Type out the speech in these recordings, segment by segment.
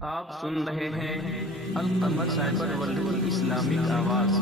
आप सुन रहे हैं अल कमर साइबर वर्ल्ड की इस्लामिक आवाज़।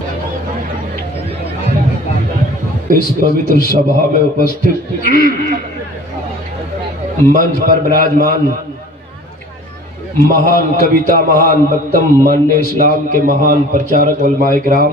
इस पवित्र सभा में उपस्थित मंच पर विराजमान महान कविता, महान वक्तम, मान्य इस्लाम के महान प्रचारक उलमाए किराम,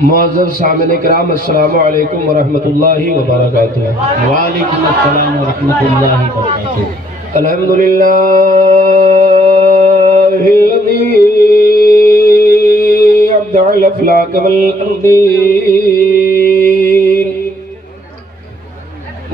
मुअज़्ज़ज़ सामिन किराम, अस्सलामु अलैकुम व रहमतुल्लाहि व बरकातुहू। वालेकुम अस्सलाम व रहमतुल्लाहि व बरकातुहू। अल्हम्दुलिल्लाहिल्लज़ी अब्दअल अफ़लाक वल अर्दीन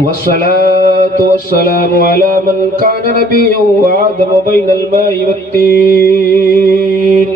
वस्सलातु वस्सलामु अला मन कान नबिय्यन व आदम बैनल माइ वत्तीन।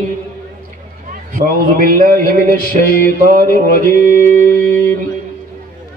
अऊज़ु बिल्लाहि मिनश शैतानिर रजीम।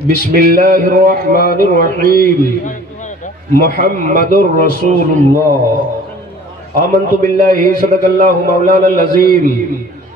बिस्मिल्लाहिर रहमानिर रहीम। मुहम्मदुर रसूलुल्लाह। आमन्तु बिल्लाहि सदक़ल्लाहु मौलानाल अज़ीम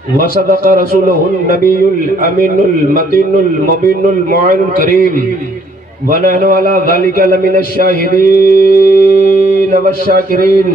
व सदक़ रसूलुहुन नबियुल अमीनुल मतीनुल मुबीनुल मुईनुल करीम व नहनु अला ज़ालिका लमिनश शाहिदीन वश्शाकिरीन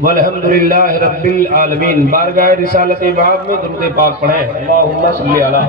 वल्हम्दुलिल्लाहि रब्बिल आलमीन। बारगाह रिसालत बाब में दुरूद पाक पढ़ें। अल्लाहुम्मा सल्लि अला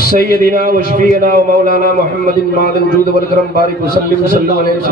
सय्यदिना व शफीना व मौलाना मुहम्मदिन मादिल जूद वल करम बारिक वसल्लिम सल्लल्लाहु अलैहि व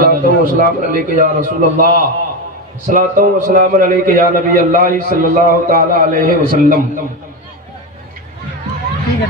सल्लम अलैका या रसूलल्लाह सलातो व सलाम अलैका या नबी अल्लाह सल्लल्लाहु तआला अलैहि वसल्लम। ठीक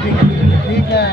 है।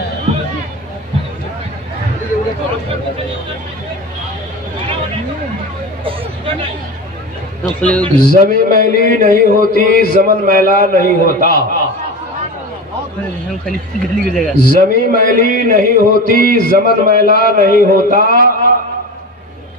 ज़मीं मैली नहीं होती, ज़मन मैला नहीं होता। ज़मीं मैली नहीं होती, ज़मन मैला नहीं होता।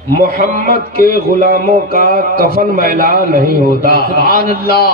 मोहम्मद के गुलामों का कफन मैला नहीं होता। सुभान अल्लाह।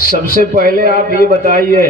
सबसे पहले आप ये बताइए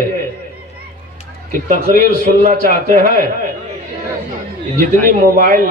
कि तकरीर सुनना चाहते हैं? जितनी मोबाइल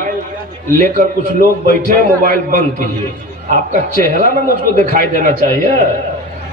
लेकर कुछ लोग बैठे हैं, मोबाइल बंद कीजिए। आपका चेहरा ना मुझको दिखाई देना चाहिए।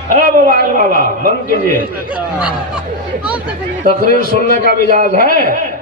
मोबाइल वाला बंद कीजिए। तकरीर सुनने का मिजाज है?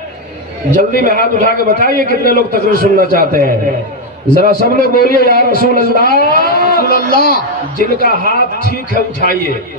जल्दी में हाथ उठा के बताइए कितने लोग तकरीर सुनना चाहते हैं। जरा सब लोग बोलिए या रसूल अल्लाह। जिनका हाथ ठीक है उठाइए।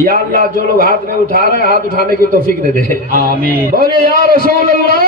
या अल्लाह, जो लोग हाथ नहीं उठा रहे हैं, हाथ उठाने की तौफीक दे दे। आमीन। बोलिए या रसूल अल्लाह।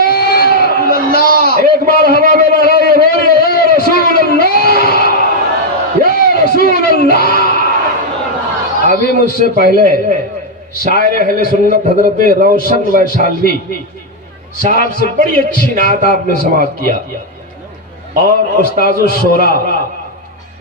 एक बार हवा में बढ़ाइए, बोलिए या रसूल अल्लाह, या रसूल अल्लाह। अभी मुझसे पहले शायर अहले सुन्नत हजरत रोशन वैशाली साहब से बड़ी अच्छी नात आपने समाप्त किया, और उस्ताज़ुल शोरा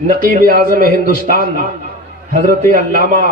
नकीब आज़म हिंदुस्तान हजरत अल्लामा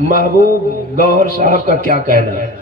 महबूब गौहर साहब का क्या कहना है।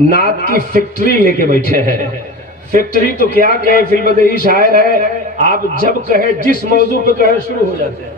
नात की फैक्ट्री लेके बैठे हैं। फैक्ट्री तो क्या कहे, फिल्मदेही शायर है। आप जब कहे, जिस मौजू पे कहे, शुरू हो जाते हैं।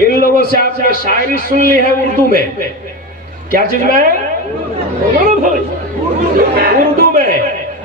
इन लोगों से आपने शायरी सुन ली है उर्दू में। क्या चीज में? उर्दू में।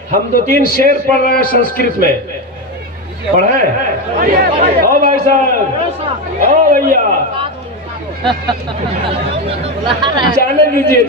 हम 2-3 शेर पढ़ रहे हैं संस्कृत में। पढ़े? ओ भाई साहब, ओ भैया, जाने दीजिए,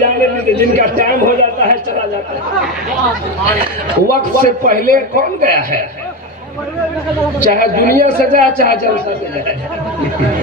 जिनका टाइम हो जाता है चला जाता है। वक्त से पहले कौन गया है? चाहे दुनिया से जाए, चाहे जलसा से जाए,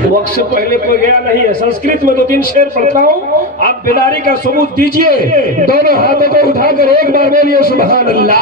वक्त से पहले कोई गया नहीं है। संस्कृत में 2-3 शेर पढ़ता हूँ, आप बेदारी का सबूत दीजिए। दोनों हाथों को उठाकर एक बार बोलिए सुभान अल्लाह।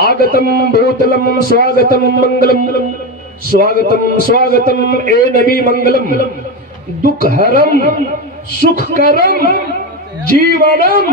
आगतम भूतलम स्वागतम मंगलम, स्वागतम स्वागतम ए नबी मंगलम, दुख हरम सुख करम जीवनम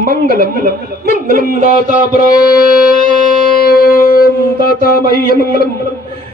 मंगलम, मंगलम दाता दाता मह्य मंगलम।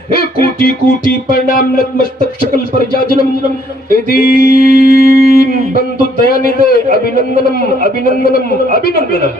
हे कोटि कोटि प्रणाम नतमस्तक शकल पर जाजनम, ए दीन बंधु दयानिधे अभिनंदनम अभिनंदनम अभिनंदनम।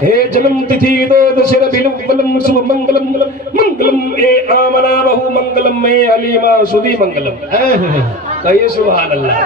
हे जन्म तिथि दो दशर बिलुबलम शुभ मंगलम, मंगलम ए आमना बहु मंगलम ए अलीमा सुधी मंगलम। कहिए सुभान अल्लाह।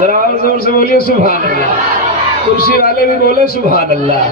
जरा और जोर से बोलिए सुभान अल्लाह। कुर्सी वाले भी बोले सुभान अल्लाह।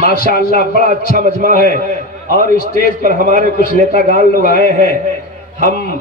माशाअल्लाह, बड़ा अच्छा मजमा है। और स्टेज पर हमारे कुछ नेतागान लोग आए हैं। हम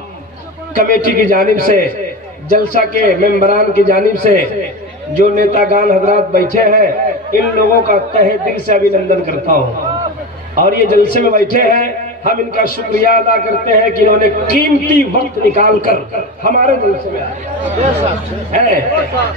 कमेटी की जानिब से, जलसा के मेंबरान की जानिब से जो नेतागान हजरात बैठे हैं, इन लोगों का तहे दिल से अभिनंदन करता हूँ। और ये जलसे में बैठे हैं, हम इनका शुक्रिया अदा करते हैं कि इन्होंने कीमती वक्त निकालकर हमारे जलसे में आए।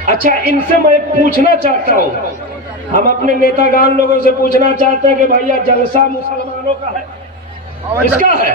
अच्छा, इनसे मैं पूछना चाहता हूँ, हम अपने नेतागान लोगों से पूछना चाहते हैं कि भैया जलसा मुसलमानों का है, इसका है,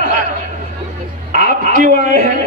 आप क्यों आए हैं?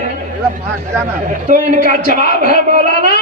तो इनका जवाब है, मौलाना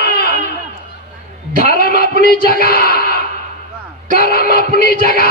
धर्म अपनी जगह, कर्म अपनी जगह,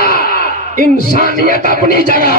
इंसानियत अपनी जगह,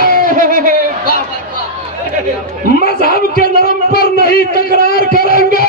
मजहब के नाम पर नहीं तकरार करेंगे।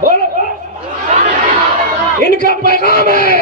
बोलो, इनका पैगाम है,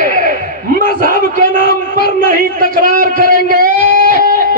मजहब के नाम पर नहीं तकरार करेंगे,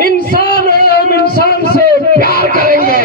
इंसान एवं इंसान से प्यार करेंगे।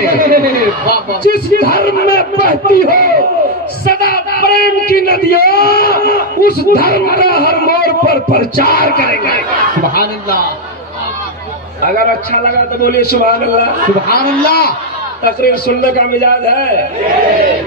जिस धर्म में बहती हो सदा प्रेम की नदियां, उस धर्म का हर मोड़ पर प्रचार करेंगे। सुभान अल्लाह। अगर अच्छा लगा तो बोलिए सुभान अल्लाह। सुभान अल्लाह। तकरीर सुनने का मिजाज है,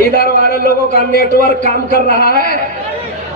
इधर वाले लोगों का नेटवर्क काम कर रहा है,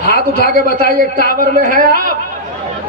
हाथ उठा के बताइए टावर में है आप,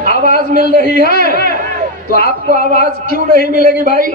आवाज मिल रही है? तो आपको आवाज क्यों नहीं मिलेगी भाई,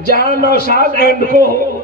जहां नौशाद एंड को हो।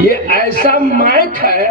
ये ऐसा माइक है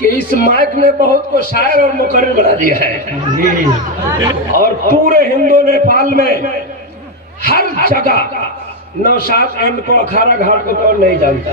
कि इस माइक ने बहुत को शायर और मुकर्रिर बना दिया है, और पूरे हिंदू नेपाल में हर जगह नौशाद एंड को अखाड़ा घाट को कौन नहीं जानता।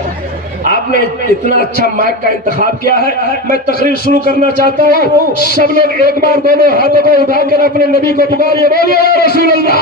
आपने इतना अच्छा माइक का इंतखाब किया है। मैं तकरीर शुरू करना चाहता हूँ, सब लोग एक बार दोनों हाथों को उठाकर अपने नबी को पुकारिए, बोलिए रसूल अल्लाह।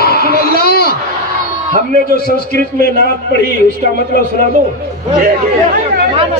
हमने जो संस्कृत में नात पढ़ी उसका मतलब सुना दो,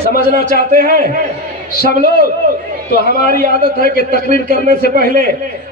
समझना चाहते हैं सब लोग? तो हमारी आदत है कि तकरीर करने से पहले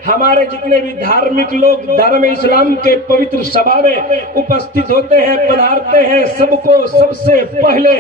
हमारे जितने भी धार्मिक लोग धर्म इस्लाम के पवित्र सभा में उपस्थित होते हैं, पधारते हैं, सबको सबसे पहले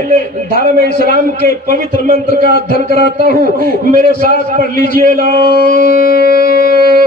धर्म इस्लाम के पवित्र मंत्र का अध्ययन कराता हूँ। मेरे साथ पढ़ लीजिए, ला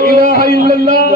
इलाहा इल्लल्लाह,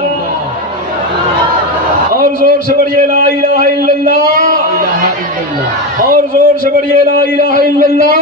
और जोर से पढ़िए ला इलाहा इल्लल्लाह, और जोर से पढ़िए ला इलाहा इल्लल्लाह।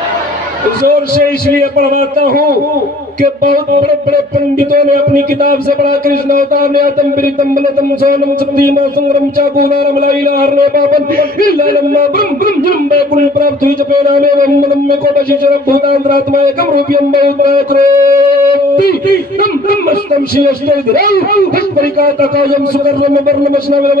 जोर से इसलिए पढ़वाता हूँ कि बहुत बड़े बड़े पंडितों ने अपनी किताब से पढ़ा, कृष्ण अवतार ने आतम प्रीतम बलतम सोनम शक्तिमा संग्रम चाकुनारम लाइला हरने पापन इल्लालम्मा ब्रह्म ब्रह्म जन्म बैकुल प्राप्त हुई जपे नामे वंदनम में को बशीचर भूतांतरात्मा एकम रूपियम बहुप्राकृति तम तम अष्टम शियष्टे दिराउ हस्परिकाता कायम सुकर्म वर्णम स्नवम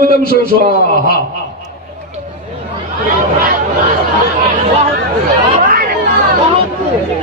विदम सोस्वाहा।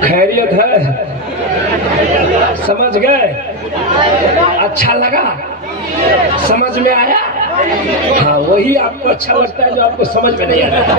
खैरियत है? समझ गए? अच्छा लगा? समझ में आया? हाँ, वही आपको अच्छा लगता है जो आपको समझ में नहीं आता।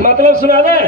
मतलब सुना दे।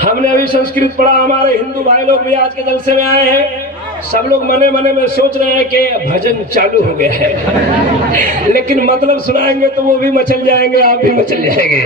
हमने अभी संस्कृत पढ़ा, हमारे हिंदू भाई लोग भी आज के जलसे में आए हैं। सब लोग मने मने में सोच रहे हैं कि भजन चालू हो गया है, लेकिन मतलब सुनाएंगे तो वो भी मचल जाएंगे, आप भी मचल जाएंगे।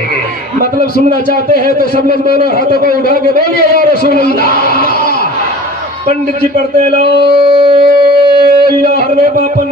मतलब सुनना चाहते हैं तो सब लोग दोनों हाथों को उठा के बोलिए या रसूल अल्लाह। पंडित जी पढ़ते लो हरने पापन,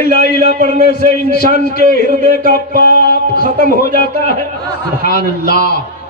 ला इला पढ़ने से इंसान के हृदय का पाप खत्म हो जाता है। सुभान अल्लाह।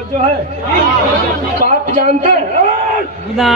जो है पाप जानते हैं ना,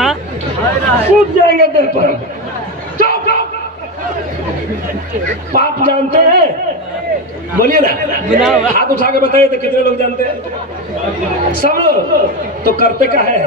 कूद जाएंगे दिल पर। पाप जानते हैं? बोलिए ना, हाथ उठा के बताइए तो कितने लोग जानते हैं? सब लोग। तो करते क्या है?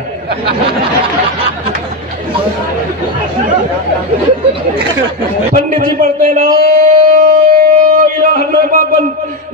पंडित जी पढ़ते लो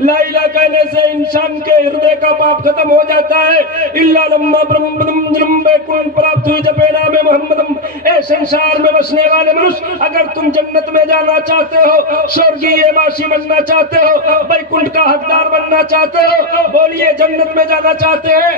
ला इला कहने से इंसान के हृदय का पाप खत्म हो जाता है। इल्ला लम्मा ब्रह्म प्राप्त हुई जब नाम मोहम्मदम। ए संसार में बसने वाले मनुष्य, अगर तुम जन्नत में जाना चाहते हो, स्वर्गीय वासी बनना चाहते हो, वैकुंठ का हकदार बनना चाहते हो, बोलिए जन्नत में जाना चाहते हैं?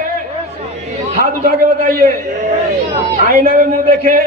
हाथ उठा के बताइए। आईना में मुंह देखे,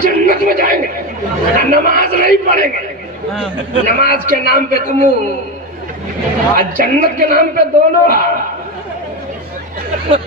जन्नत में जाएंगे, नमाज नहीं पढ़ेंगे। नमाज के नाम पे तुम, जन्नत के नाम पे दोनों।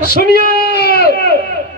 सुनिए,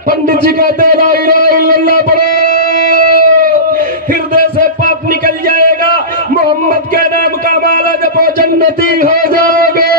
पंडित जी कहते हैं ला इलाहा इल्लल्लाह पढ़ो, हृदय से पाप निकल जाएगा। मोहम्मद के नाम का माला जपो, जन्नती हो जाओगे।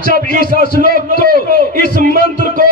जब इस श्लोक को, इस मंत्र को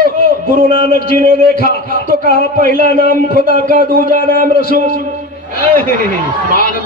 गुरु नानक जी ने देखा तो कहा पहला नाम खुदा का, दूजा नाम रसूल।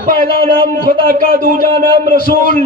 पहला नाम खुदा का, दूजा नाम रसूल,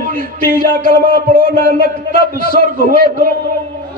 तीजा कलमा पढ़ो नानक तब स्वर्ग हुए तो।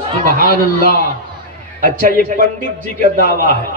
सुभान अल्लाह। अच्छा, ये पंडित जी का दावा है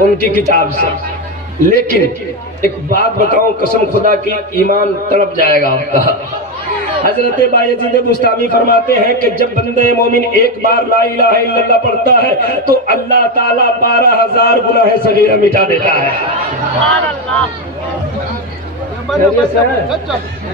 उनकी किताब से, लेकिन एक बात बताऊं, कसम खुदा की ईमान तड़प जाएगा आपका। हजरत बायजीद बुस्तामी फरमाते हैं कि जब बंदे मोमिन एक बार ला इलाहा इल्लल्लाह पढ़ता है तो अल्लाह ताला 12,000 गुनाह सगीरा मिटा देता है।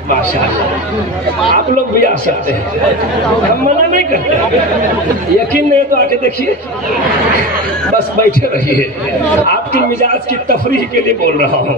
माशाअल्लाह, आप लोग भी आ सकते हैं, हम मना नहीं करते। यकीन नहीं तो आके देखिए, बस बैठे रहिए। आपकी मिजाज की तफरीह के लिए बोल रहा हूँ,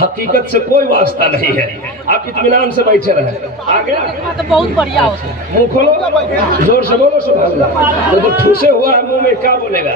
हकीकत से कोई वास्ता नहीं है। आप इत्मीनान से बैठे रहे। आ गया तो बहुत बढ़िया होता है। मुंह खोलो, जोर से बोलो सुभान अल्लाह। तो ठूसे हुआ है मुंह में क्या बोलेगा?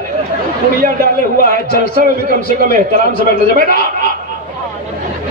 पुड़िया डाले हुआ है, जलसा में भी कम से कम एहतराम से बैठना। बेटा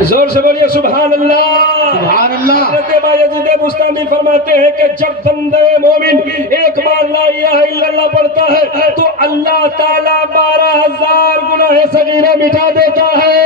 जोर से बोलिए सुभान अल्लाह। सुभान अल्लाह। हज़रत बायजीद बुस्तामी फरमाते हैं कि जब बंदे मोमिन एक बार ला इलाहा इल्लल्लाह पढ़ता है तो अल्लाह ताला 12,000 गुनाह सगीरा मिटा देता है।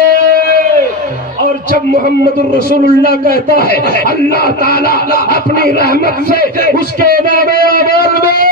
और जब मोहम्मदुर रसूलुल्लाह कहता है अल्लाह ताला अपनी रहमत से उसके नामे अमल में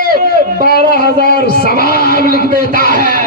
12,000 सवाब लिख देता है।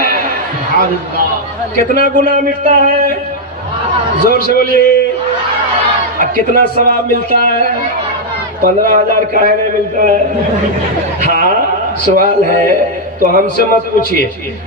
सुभान अल्लाह। कितना गुनाह मिटता है? जोर से बोलिए। कितना सवाब मिलता है? 15,000 काहे नहीं मिलता है? हाँ, सवाल है तो हमसे मत पूछिए,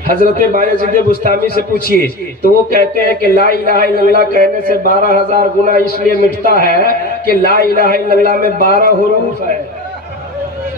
हजरत बायजीद बुस्तामी से पूछिए। तो वो कहते हैं कि ला इलाहा इल्लल्लाह कहने से 12,000 गुना इसलिए मिटता है कि ला इलाहा इल्लल्लाह में 12 हुरूफ है।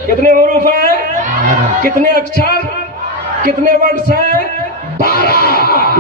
कितने हुरूफ है? कितने अक्षर, कितने वर्ड्स है? 12।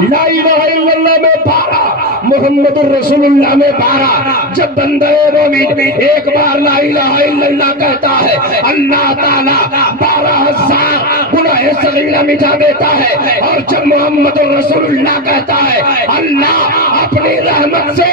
ला इलाहा इल्लल्लाह में 12, मुहम्मदुर रसूलुल्लाह में 12। जब बंदे मोमिन एक बार ला इलाहा इल्लल्लाह कहता है अल्लाह ताला 12,000 गुनाह सगीरा मिटा देता है। और जब मुहम्मदुर रसूलुल्लाह कहता है अल्लाह अपनी रहमत से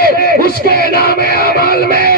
उसके नामे अमल में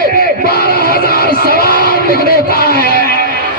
12,000 सवाब लिख देता है।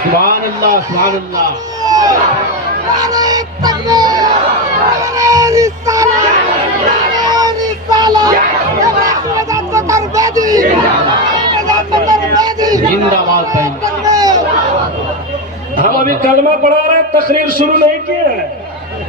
सुभान अल्लाह। सुभान अल्लाह। जिंदाबाद भाई। हम अभी कलमा पढ़ा रहे हैं, तकरीर शुरू नहीं किए हैं।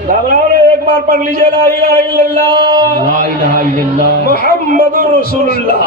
घबराओ नहीं, एक बार पढ़ लीजिए ला इलाहा इल्लल्लाह ला इलाहा इल्लल्लाह मुहम्मदुर रसूलुल्लाह।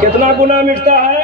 कितना गुनाह मिटता है?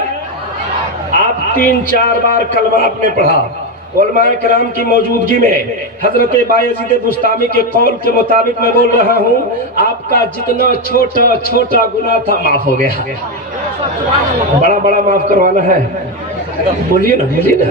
आप 3-4 बार कलमा आपने पढ़ा, उलमाए किराम की मौजूदगी में हजरत बायजीद बुस्तामी के कौल के मुताबिक मैं बोल रहा हूँ, आपका जितना छोटा छोटा गुनाह था माफ हो गया। बड़ा बड़ा माफ करवाना है, बोलिए ना, बोलिए ना।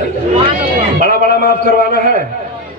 बड़ा बड़ा माफ करवाना है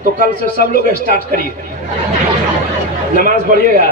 तो कल से सब लोग स्टार्ट करिए, नमाज पढ़िएगा।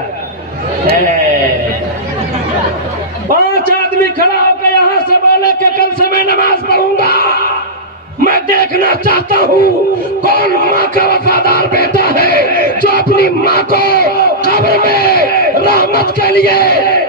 5 आदमी खड़ा होकर यहाँ से बोले कि कल से मैं नमाज पढ़ूंगा। मैं देखना चाहता हूँ कौन माँ का वफादार बेटा है जो अपनी माँ को कब्र में रहमत के लिए,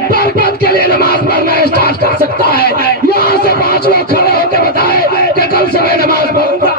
बरकत के लिए नमाज पढ़ना स्टार्ट कर सकता है। यहाँ से 5 लोग खड़े होकर बताए कि कल से मैं नमाज पढ़ूंगा।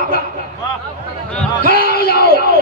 खड़ा हो जाओ,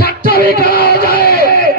चक्कर भी खड़ा हो जाए।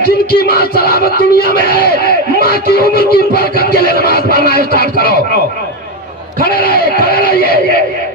जिनकी माँ सलामत दुनिया में है, माँ की उम्र की बरकत के लिए नमाज पढ़ना स्टार्ट करो। खड़े रहे, खड़े रहिए।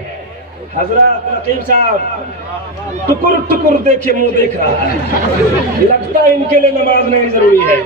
हजरत नकीब साहब टुकुर टुकुर देखे मुंह देख रहा है, लगता है इनके लिए नमाज नहीं जरूरी है।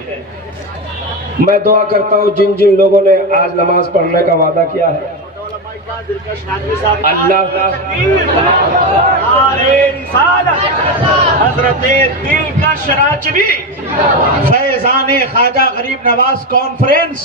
मैं दुआ करता हूँ जिन जिन लोगों ने आज नमाज पढ़ने का वादा किया है, अल्लाह हजरत दिलकश राजवी फैजान ख्वाजा गरीब नवाज कॉन्फ्रेंस,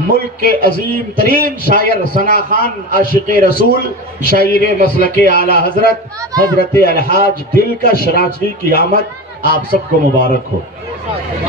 मुल्क के अजीम तरीन शायर सना खान आशिक रसूल, शायर मसलके आला हजरत हजरत अलहाज दिलकश राजवी की आमद आप सबको मुबारक हो।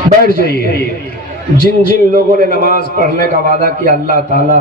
बैठ जाइए। जिन जिन लोगों ने नमाज पढ़ने का वादा किया, अल्लाह ताला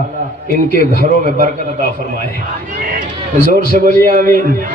इनके घरों में बरकत अता फरमाए। जोर से बोलिए आमीन,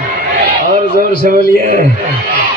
और जोर से बोलिए।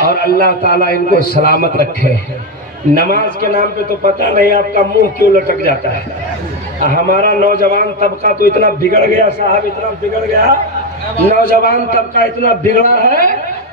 और अल्लाह ताला इनको सलामत रखे। नमाज के नाम पे तो पता नहीं आपका मुंह क्यों लटक जाता है। हमारा नौजवान तबका तो इतना बिगड़ गया साहब, इतना बिगड़ गया, नौजवान तबका इतना बिगड़ा है,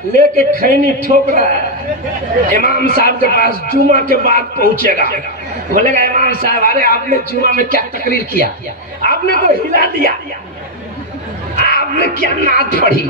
लेके खैनी ठोक रहा है। इमाम साहब के पास जुमा के बाद पहुंचेगा, बोलेगा इमाम साहब अरे आपने जुमा में क्या तकरीर किया, आपने तो हिला दिया, आपने क्या नात पढ़ी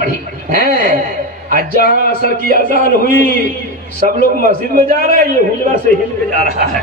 है। आज जहाँ असर की अजान हुई सब लोग मस्जिद में जा रहे हैं, ये हुजरा से हिल के जा रहा है।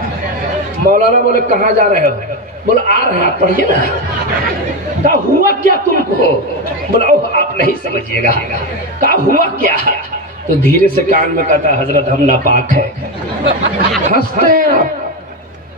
मौलाना बोले कहाँ जा रहे हो, बोला आ रहे हैं, आप पढ़िए ना। कहा हुआ क्या तुमको, बोला ओह आप नहीं समझिएगा। कहा हुआ क्या, तो धीरे से कान में कहता हजरत हम नापाक है। हंसते हैं आप,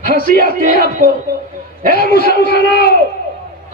हंसी आती है आपको। ए मुसलमानों,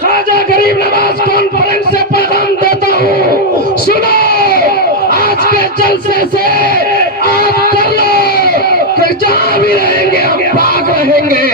ख्वाजा गरीब नवाज कॉन्फ्रेंस से पैगाम देता हूँ, सुनो आज के जलसे से आप कर लो कि जहाँ भी रहेंगे हम पाक रहेंगे।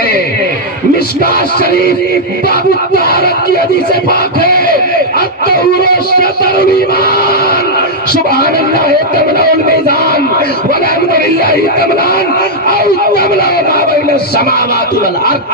मिशकात शरीफ बाबू तहारत की हदीस से पाक है, अत्तहुर शतरुल ईमान, सुभान अल्लाह तमलाउल मीज़ान वल्हम्दुलिल्लाहि तमलान औ तमलाउ मा बैन समावाति वल अर्द।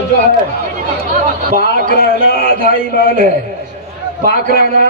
जो है पाक रहना आधा ईमान है, पाक रहना,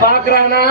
पाक रहना।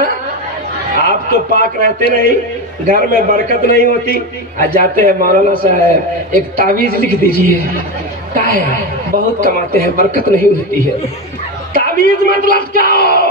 आप तो पाक रहते नहीं, घर में बरकत नहीं होती। आज जाते हैं मौलाना साहब एक तावीज लिख दीजिए, क्या है बहुत कमाते हैं बरकत नहीं होती है। तावीज मत लटकाओ,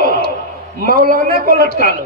मौलाना को लटका लो,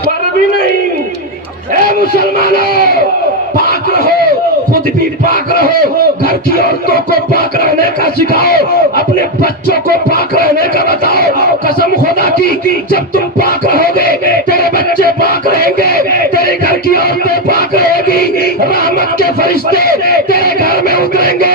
पर भी नहीं। ए मुसलमानों, पाक रहो, खुद भी पाक रहो, घर की औरतों को पाक रहने का सिखाओ, अपने बच्चों को पाक रहने का बताओ। कसम खुदा की जब तुम पाक रहोगे तेरे बच्चे पाक रहेंगे, तेरे घर की औरतें पाक रहेगी, रहमत के फरिश्ते तेरे घर में उतरेंगे,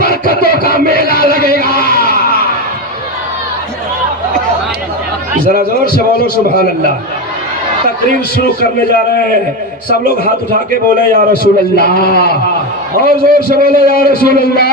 बरकतों का मेला लगेगा। जरा जोर से बोलो सुभान अल्लाह। तकरीर शुरू करने जा रहे हैं, सब लोग हाथ उठा के बोले या रसूल अल्लाह, और जोर से बोले या रसूल अल्लाह।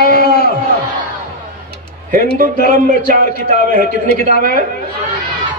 हिंदू धर्म में 4 किताबें हैं। कितनी किताबें,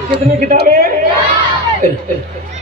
कितनी किताबें?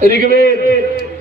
ऋग्वेद,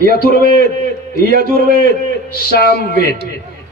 यजुर्वेद, यजुर्वेद, सामवेद।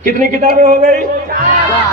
कितनी किताबें हो गई?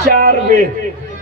4 वेद।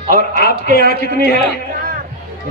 और आपके यहाँ कितनी है?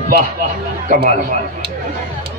वाह कमाल,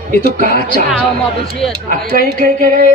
ये तो कहा कहीं कहीं कहीं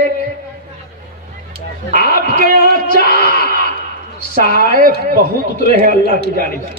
आपके यहाँ 4 साहिफ बहुत उतरे हैं अल्लाह की जानिब से,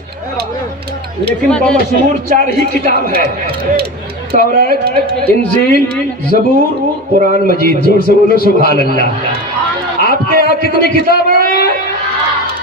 लेकिन बमशहूर 4 ही किताब है, तौरात, इंजील, जबूर, कुरान मजीद। जोर से बोलो सुभान अल्लाह। आपके यहाँ कितनी किताबें हैं?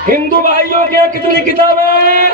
हिंदू भाइयों के यहाँ कितनी किताबें हैं?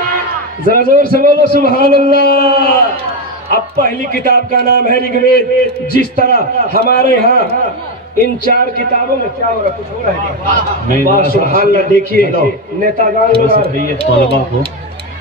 जरा जोर से बोलो सुभान अल्लाह। अब पहली किताब का नाम है ऋग्वेद। जिस तरह हमारे यहाँ इन 4 किताबों में क्या हो रहा, कुछ हो रहा है? वाह सुभान अल्लाह। देखिए नेतागान तलबा को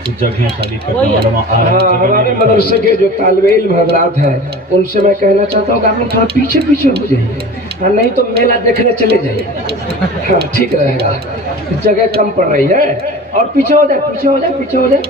जगह खाली करना। हमारे मदरसे के जो तालिब इल्म हजरात हैं उनसे मैं कहना चाहता हूँ कि आप लोग थोड़ा पीछे पीछे हो जाइए, हाँ नहीं तो मेला देखने चले जाइए, हाँ ठीक रहेगा, जगह कम पड़ रही है। और पीछे हो जाए, पीछे हो जाए, पीछे हो जाए,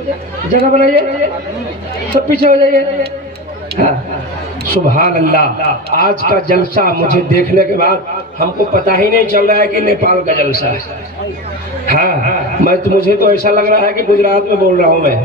जगह बनाइए, सब पीछे हो जाइए। हाँ सुभान अल्लाह। आज का जलसा मुझे देखने के बाद हमको पता ही नहीं चल रहा है कि नेपाल का जलसा है। हाँ मुझे तो ऐसा लग रहा है कि गुजरात में बोल रहा हूँ मैं।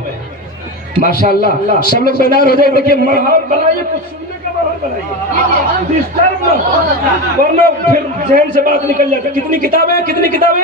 माशाअल्लाह सब लोग बेदार हो जाए। देखिए माहौल बनाइए, कुछ सुनने का माहौल बनाइए, डिस्टर्ब ना हो, वरना फिर जहन से बात निकल जाती। कितनी किताबें, कितनी किताबें?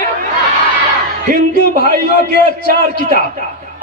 हिंदू भाइयों के 4 किताब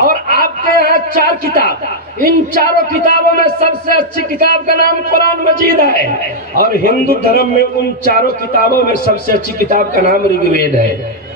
और आपके यहाँ 4 किताब। इन 4 किताबों में सबसे अच्छी किताब का नाम कुरान मजीद है, और हिंदू धर्म में उन 4 किताबों में सबसे अच्छी किताब का नाम ऋग्वेद है।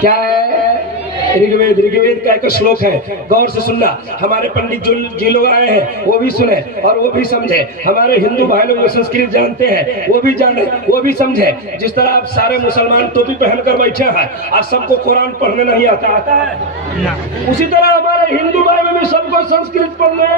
क्या है? ऋग्वेद। ऋग्वेद का एक श्लोक है, गौर से सुनना। हमारे पंडित जी लोग आए हैं वो भी सुने और वो भी समझे, हमारे हिंदू भाई लोग जो संस्कृत जानते हैं वो भी जाने, वो भी समझे। जिस तरह आप सारे मुसलमान टोपी पहनकर बैठे हैं और सबको कुरान पढ़ने नहीं आता, आता है, उसी तरह हमारे हिंदू भाई में भी सबको संस्कृत पढ़ने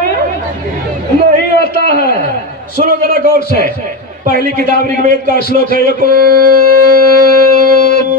नहीं आता है। सुनो जरा गौर से। पहली किताब ऋग्वेद का श्लोक है, यको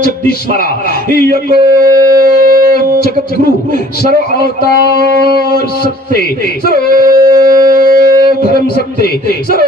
जगदीश्वरा यको जगत गुरु सर्व अवतार सत्य सर्व धर्म सत्य सर्व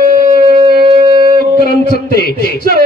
ग्रंथ सत्य सर्व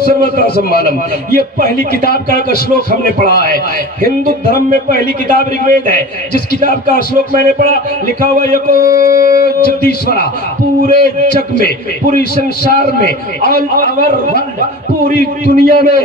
सर्वथा सम्मानम। ये पहली किताब का एक श्लोक हमने पढ़ा है। हिंदू धर्म में पहली किताब ऋग्वेद है। जिस किताब का श्लोक मैंने पढ़ा, लिखा हुआ एको जगदीश्वरा, पूरे जग में, पूरी संसार में, ऑल ओवर वर्ल्ड, पूरी दुनिया में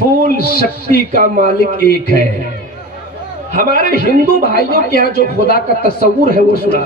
फुल शक्ति का मालिक एक है। हमारे हिंदू भाइयों के यहाँ जो खुदा का तस्वुर है वो सुना,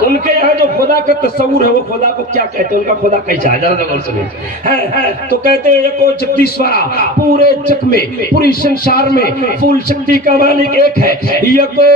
उनके यहाँ जो खुदा का तस्वुर है वो खुदा को क्या कहते हैं, उनका खुदा कैसा है, जरा गौर से है। तो कहते हैं एको जगदीश्वरा, पूरे जग में, पूरी संसार में फुल शक्ति का मालिक एक है। एको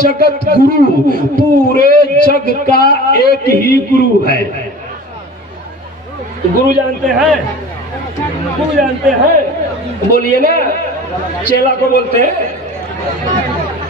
जगत गुरु, पूरे जग का एक ही गुरु है। तो गुरु जानते हैं, गुरु जानते हैं, बोलिए ना। चेला को बोलते हैं,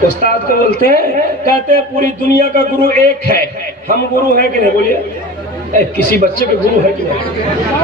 उस्ताद को बोलते हैं, कहते हैं पूरी दुनिया का गुरु एक है। हम गुरु हैं कि नहीं, बोलिए। किसी बच्चे के गुरु है कि नहीं?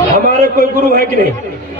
हमारे कोई गुरु है कि नहीं?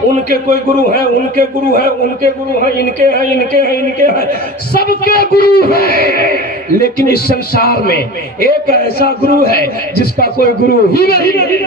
उनके कोई गुरु है, उनके गुरु है, उनके गुरु है, इनके हैं, इनके हैं, इनके हैं, सबके गुरु है। लेकिन इस संसार में एक ऐसा गुरु है जिसका कोई गुरु ही नहीं।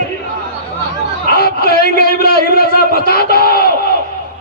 आप कहेंगे इब्राहिम रजा बता दो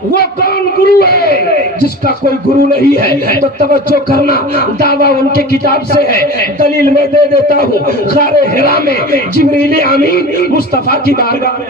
वो कौन गुरु है जिसका कोई गुरु नहीं है। तो तवज्जो करना, दावा उनके किताब से है, दलील में दे देता हूँ। गारे हिरा में जिब्रील अमीन मुस्तफा की बारगाह में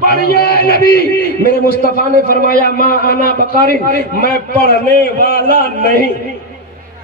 पढ़िए नबी। मेरे मुस्तफा ने फरमाया माँ आना बकारी, मैं पढ़ने वाला नहीं।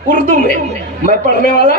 उर्दू में मैं पढ़ने वाला,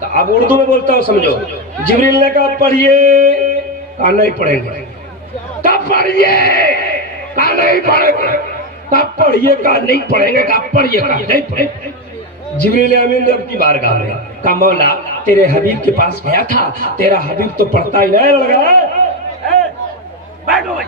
तो अब उर्दू में बोलता हूँ, समझो। जिब्रील ने कहा पढ़िए, कहा नहीं पढ़ेंगे। कब पढ़िए, कहा नहीं पढ़ेंगे। कब पढ़िए, कहा नहीं पढ़ेंगे। कब पढ़िए, कहा नहीं पढ़ेंगे। जिब्रील अमीन रब की बारगाह में कहा मौला तेरे हबीब के पास गया था, तेरा हबीब तो पढ़ता ही नहीं लगा। बैठो भाई।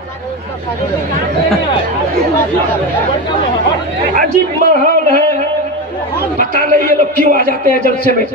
अजीब माहौल है, पता नहीं ये लोग क्यों आ जाते हैं जलसे में।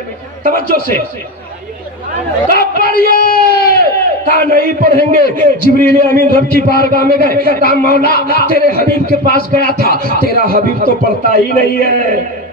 तवज्जो से, कब पढ़िए, कहा नहीं पढ़ेंगे। जिब्रील अमीन रब की बारगाह में गए, कहा मौला तेरे हबीब के पास गया था, तेरा हबीब तो पढ़ता ही नहीं है।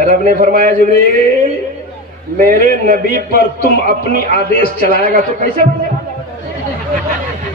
रब ने फरमाया जिब्रील मेरे नबी पर तुम अपनी आदेश चलाएगा तो कैसे मानेगा,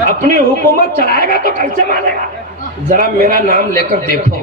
अपनी हुकूमत चलाएगा तो कैसे मानेगा। जरा मेरा नाम लेकर देखो।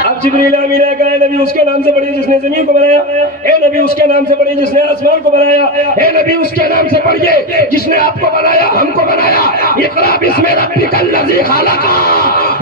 अब जिब्रील अमीन गए, नबी उसके नाम से पढ़िए जिसने जमीन को बनाया, ए नबी उसके नाम से पढ़िए जिसने आसमान को बनाया, ए नबी उसके नाम से पढ़िए जिसने आपको बनाया, हमको बनाया। इक़रा बिस्मि रब्बिकल लज़ी खलक़ा,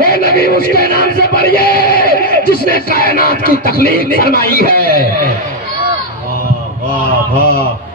ए नबी उसके नाम से पढ़िए जिसने कायनात की तख्लीक फरमाई है।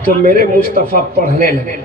तो मेरे मुस्तफा पढ़ने लगे,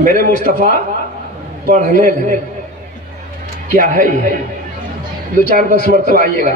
मेरे मुस्तफा पढ़ने लगे। क्या है ये? 2-4-10 मरतबा आइएगा,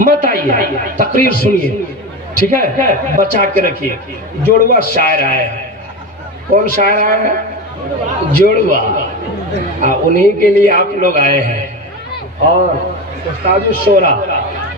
मत आइए, तकरीर सुनिए, ठीक है, बचा के रखिए। जोड़वा शायर आए हैं। कौन शायर आए हैं? जोड़वा। उन्हीं के लिए आप लोग आए हैं। और उस्ताद शोरा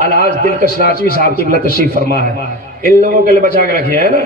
अलहाज दिलकश नाचवी साहब की तशरीफ फरमा है। इन लोगों के लिए बचा के रखिए, है ना।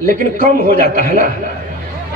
लेकिन कम हो जाता है ना,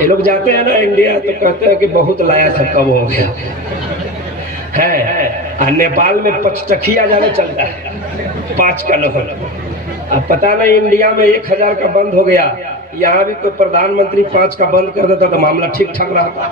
ये लोग जाते हैं ना इंडिया तो कहते हैं कि बहुत लाया था, कम हो गया है। नेपाल में 5 टकिया जाने चलता है, 5 का नोट। अब पता नहीं इंडिया में 1000 का बंद हो गया, यहाँ भी तो प्रधानमंत्री 5 का बंद कर देता तो मामला ठीक ठाक रहता।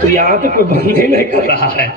तो यहाँ तो कोई बंद ही नहीं कर रहा है।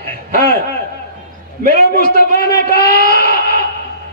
मेरे मुस्तफा ने कहा,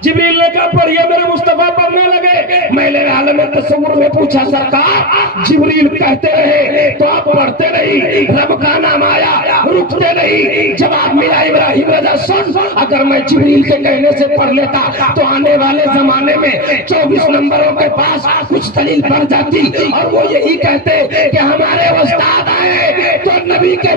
जिब्रील ने कहा पढ़िए, मेरे मुस्तफा पढ़ने लगे। मैंने आलम तसव्वुर में पूछा सरकार, जिब्रील कहते रहे तो आप पढ़ते नहीं, रब का नाम आया रुकते नहीं। जवाब मिला इब्राहिम रजा सुन, अगर मैं जिब्रील के कहने से पढ़ लेता तो आने वाले जमाने में 24 नंबरों के पास कुछ दलील पड़ जाती और वो यही कहते कि हमारे उस्ताद आए तो नबी के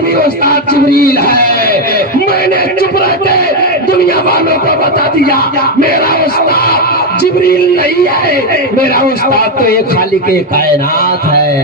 भी उस्ताद जिब्रील है। मैंने चुप रहते दुनिया वालों को बता दिया मेरा उस्ताद जिब्रील नहीं है, मेरा उस्ताद तो एक खालिक के कायनात है।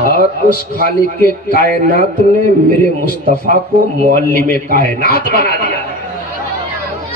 और उस खालिक के कायनात ने मेरे मुस्तफा को मुअल्लिम कायनात बना दिया,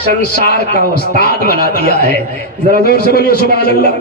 संसार का उस्ताद बना दिया है। जरा जोर से बोलिए सुभान अल्लाह,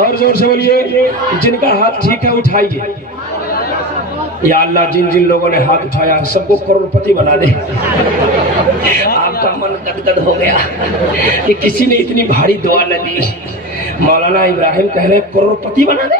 और जोर से बोलिए। जिनका हाथ ठीक है उठाइए, या अल्लाह जिन जिन लोगों ने हाथ उठाया सबको करोड़पति बना दे। आपका मन गदगद हो गया कि किसी ने इतनी भारी दुआ न दी। मौलाना इब्राहिम कह रहे करोड़पति बना दे।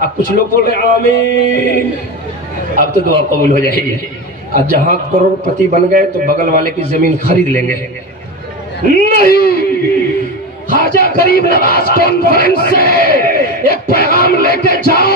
अब कुछ लोग बोल रहे आमीन। अब तो दुआ कबूल हो जाएगी। अब जहां करोड़पति बन गए तो बगल वाले की जमीन खरीद लेंगे। नहीं, ख्वाजा गरीब नवाज कॉन्फ्रेंस से एक पैगाम लेके जाओ,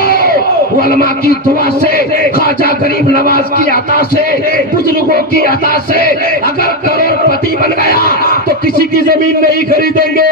उलमा की दुआ से, ख्वाजा गरीब नवाज की अता से, बुजुर्गों की अता से अगर करोड़पति बन गया तो किसी की जमीन नहीं खरीदेंगे,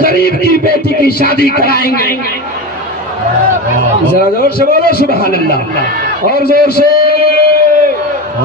गरीब की बेटी की शादी कराएंगे। जरा जोर से बोलो सुभान अल्लाह, और जोर से।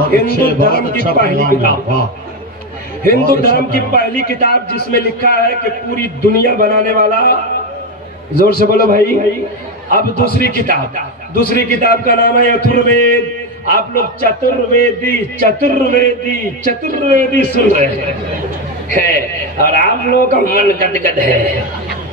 हिंदू धर्म की पहली किताब, हिंदू धर्म की पहली किताब जिसमें लिखा है कि पूरी दुनिया बनाने वाला, जोर से बोलो भाई। अब दूसरी किताब का नाम है यजुर्वेद। आप लोग चतुर्वेदी सुन रहे हैं और आप लोगों का मन गदगद है।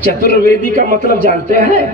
चतुर्वेदी का मतलब जानते हैं?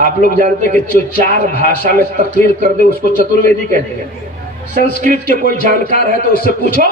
आप लोग जानते हैं कि जो 4 भाषा में तकरीर कर दे उसको चतुर्वेदी कहते हैं। संस्कृत के कोई जानकार है तो उससे पूछो,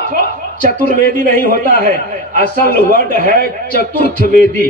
चतुर्वेदी नहीं होता है, असल वर्ड है चतुर्थवेदी।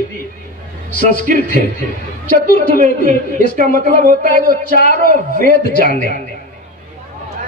संस्कृत है चतुर्थवेदी, इसका मतलब होता है जो चारों वेद जाने।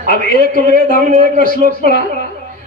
अब एक वेद हमने एक श्लोक पढ़ा।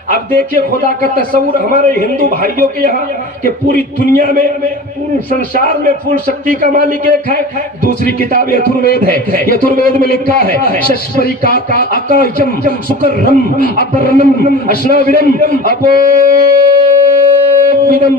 अब देखिए खुदा का तस्वुर हमारे हिंदू भाइयों के यहाँ कि पूरी दुनिया में, पूरे संसार में फुल शक्ति का मालिक एक है। दूसरी किताब यजुर्वेद है। यजुर्वेद में लिखा है शस्परिका अकायम सुकरम अपरनम अश्नाविरम अपोविदम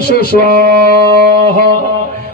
स्वाहा।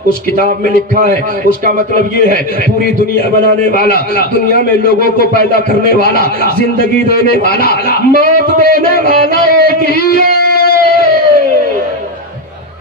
उस किताब में लिखा है, उसका मतलब ये है पूरी दुनिया बनाने वाला, दुनिया में लोगों को पैदा करने वाला, जिंदगी देने वाला, मौत देने वाला एक ही है।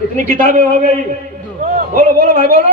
कितनी किताबें हो गई? बोलो बोलो भाई बोलो।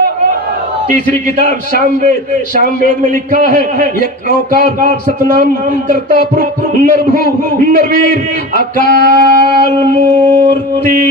तीसरी किताब सामवेद में लिखा है एक औकार सतनाम कर्ता पुरुष नरभू नरवीर अकाल मूर्ति।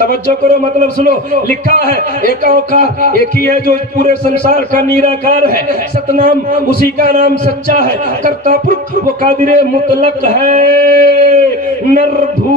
तवज्जो करो, मतलब सुनो। लिखा है एक औकार एक ही है जो पूरे संसार का निराकार है। सतनाम उसी का नाम सच्चा है। कर्ता पुरुष वो कादिरे मुतलक है। नरभू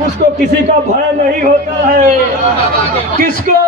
उसको किसी का भय नहीं होता है। किसको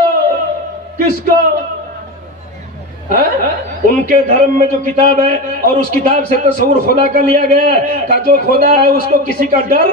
उनके धर्म में जो किताब है और उस किताब से तस्वुर खुदा का लिया गया है का जो खुदा है उसको किसी का डर।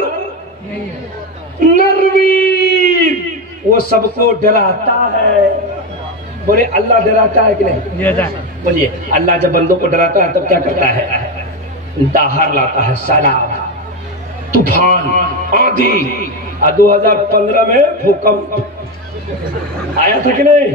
नरवीर वो सबको डराता है। बोले अल्लाह डराता है कि नहीं? बोलिए अल्लाह जब बंदों को डराता है तब क्या करता है? दाहर लाता है, सैलाब, तूफान, आंधी। 2015 में भूकंप आया था कि नहीं?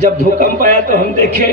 जब भूकंप आया तो हम देखे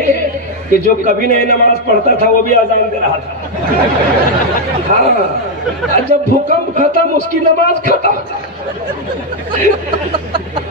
कि जो कभी नहीं नमाज पढ़ता था वो भी अजान दे रहा था। हाँ, जब भूकंप खत्म उसकी नमाज खत्म।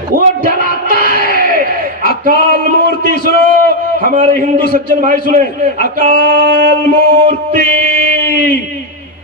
वो डराता है। अकाल मूर्ति सुनो, हमारे हिंदू सज्जन भाई सुने, अकाल मूर्ति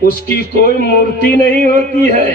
उसकी कोई मूर्ति नहीं होती है।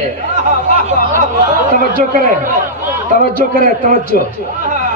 तवज्जो करें।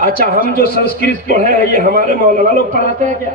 अच्छा, हम जो संस्कृत पढ़े हैं ये हमारे मौलाना लोग पढ़ाते हैं क्या?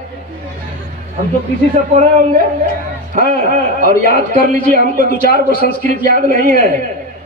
हम तो किसी से पढ़े होंगे। हाँ, और याद कर लीजिए, हमको 2-4 को संस्कृत याद नहीं है।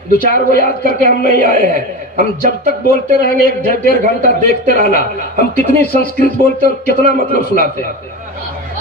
2-4 को याद करके हम नहीं आए हैं। हम जब तक बोलते रहेंगे 1-1.5 घंटा देखते रहना हम कितनी संस्कृत बोलते और कितना मतलब सुनाते हैं।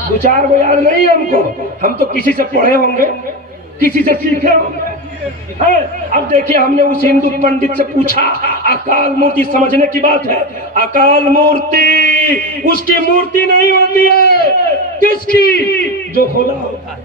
2-4 को याद नहीं है हमको। हम तो किसी से पढ़े होंगे, किसी से सीखे होंगे। अब देखिए, हमने उस हिंदू पंडित से पूछा, अकाल मूर्ति समझने की बात है। अकाल मूर्ति उसकी मूर्ति नहीं होती है। किसकी? जो खुदा होता है।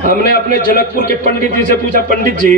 हमने अपने जनकपुर के पंडित जी से पूछा, पंडित जी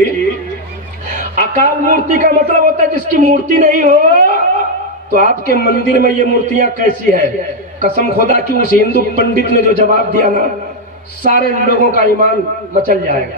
अकाल मूर्ति का मतलब होता है जिसकी मूर्ति नहीं हो, तो आपके मंदिर में ये मूर्तियां कैसी है? कसम खुदा की उस हिंदू पंडित ने जो जवाब दिया ना, सारे लोगों का ईमान मचल जाएगा।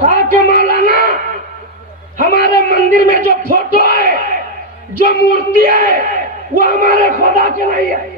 कहा कि मौलाना हमारे मंदिर में जो फोटो है, जो मूर्ति है, वो हमारे खुदा के नहीं है।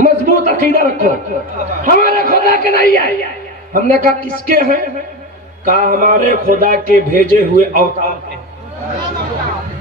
मजबूत अकीदा रखो, हमारे खुदा के नहीं है। हमने कहा किसके हैं? कहा हमारे खुदा के भेजे हुए अवतार के।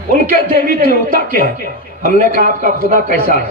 उनके देवी देवता के हैं। हमने कहा आपका खुदा कैसा है,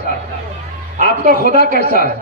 आपका खुदा कैसा है,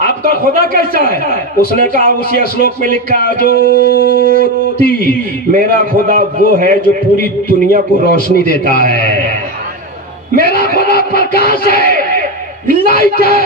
आपका खुदा कैसा है? उसने कहा उसी श्लोक में लिखा है ज्योति, मेरा खुदा वो है जो पूरी दुनिया को रोशनी देता है। मेरा खुदा प्रकाश है, लाइट है,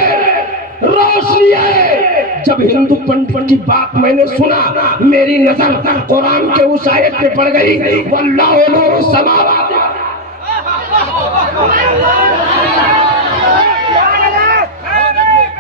रोशनी है। जब हिंदू पंडित की बात मैंने सुना, मेरी नजर कुरान के उस आयत पे पड़ गई, वल्लाहु नूरु समावाति।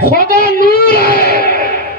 खुदा नूर है,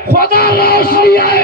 खुदा रोशनी है,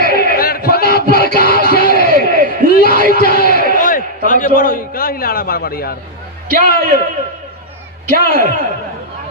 खुदा प्रकाश है, लाइट है। आगे बढ़ो, क्या हिला रहा बार-बार यार? क्या है ये? क्या है?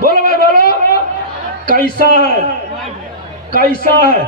बोलो भाई बोलो, कैसा है? कैसा है?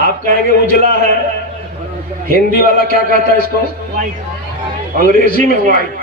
आप कहेंगे उजला है। हिंदी वाला क्या कहता है इसको? अंग्रेजी में व्हाइट,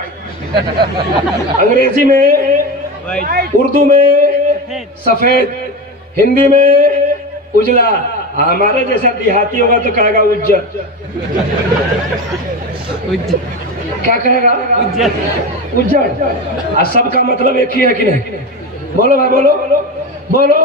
अंग्रेजी में, उर्दू में सफेद, हिंदी में उजला। हमारे जैसा देहाती होगा तो कहेगा उज्जर। क्या कहेगा? उज्जर। सबका मतलब एक ही है कि नहीं? बोलो भाई बोलो बोलो।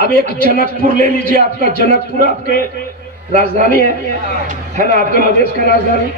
अब एक जनकपुर ले लीजिए, आपका जनकपुर आपके राजधानी है ना? आपके मधेश का राजधानी,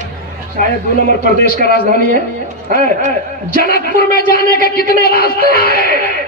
शायद 2 नंबर प्रदेश का राजधानी है। जनकपुर में जाने के कितने रास्ते हैं?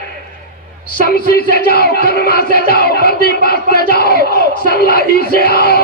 शमसी से जाओ, कनमा से जाओ, बर्दीपास से जाओ, सरलाही से आओ,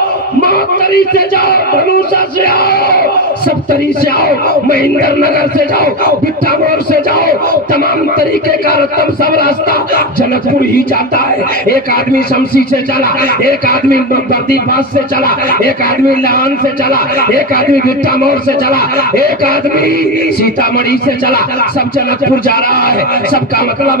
महोत्तरी से जाओ, धनुषा से आओ, सप्तरी से आओ, महेंद्र नगर से जाओ, बिट्टा मोड़ से जाओ। तमाम तरीके का रत्तम सब रास्ता जनकपुर ही जाता है। एक आदमी शमसी से चला, एक आदमी बर्दीपास से चला, एक आदमी लाहन से चला, एक आदमी बिट्टा मोड़ से चला, एक आदमी सीतामढ़ी से चला। सब जनकपुर जा रहा है। सबका मतलब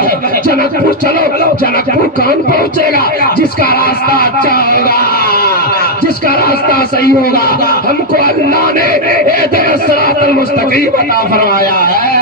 है जनकपुर चलो। जनकपुर कौन पहुंचेगा? जिसका रास्ता अच्छा होगा, जिसका रास्ता सही होगा। हमको अल्लाह ने इहदिना सिरातल मुस्तकीम अता फरमाया है।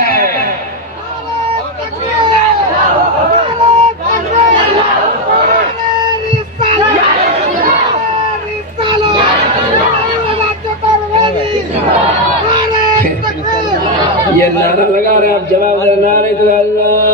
ये नारा लगा रहे आप, जवाब दे नारे तो अल्लाह।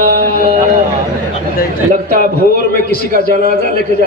लगता है भोर में किसी का जनाजा लेके जा,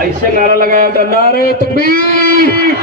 ऐसे नारा लगाया था, नारे तकबीर,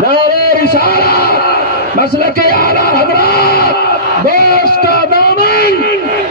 नारे रिसालत, मसलक आला हज़रत, दोस्त का दामन,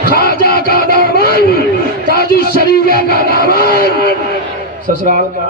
ख्वाजा का दामन, ताजुश शरीफे का दामन, ससुराल का।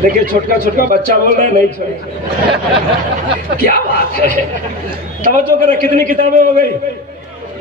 देखिए छोटका छोटका बच्चा बोल रहे नहीं छोड़े। क्या बात है, तवज्जो करें। कितनी किताबें हो गई?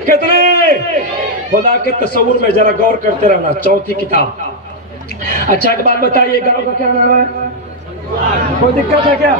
कितने? खुदा के तस्वुर में जरा गौर करते रहना। 4थी किताब। अच्छा एक बात बताइए, गांव का क्या नाम है? कोई दिक्कत है क्या?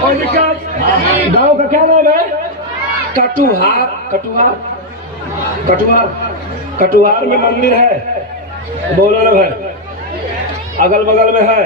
कोई दिक्कत? गांव का क्या नाम है? कटुहार। कटुहार, कटुहार, कटुहार में मंदिर है? बोलो ना भाई। अगल बगल में है,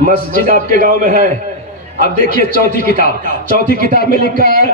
मस्जिद आपके गांव में है। अब देखिए 4थी किताब। 4थी किताब में लिखा है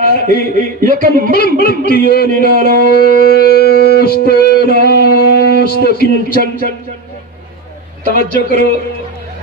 तवज्जो करो।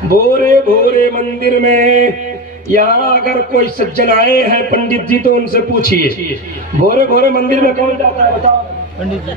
भोरे भोरे मंदिर में, यहाँ अगर कोई सज्जन आए हैं पंडित जी तो उनसे पूछिए, भोरे भोरे मंदिर में कौन जाता है? बताओ पंडित जी,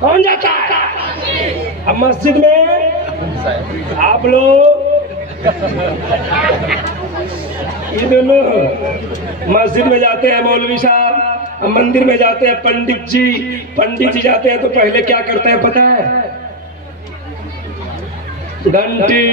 कौन जाता है? अब मस्जिद में आप लोग, ये दोनों मस्जिद में जाते हैं मौलवी साहब, मंदिर में जाते हैं पंडित जी। पंडित जी जाते हैं तो पहले क्या करते हैं पता है? घंटी,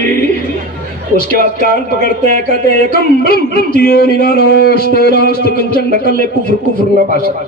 उसके बाद कान पकड़ते हैं, कहते हैं एकम ब्रह्म दिए निनानोस्ते रास्ते कंचन नकले कुफ्र कुफ्र न भाषा।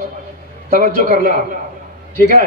तवज्जो करना, ठीक है?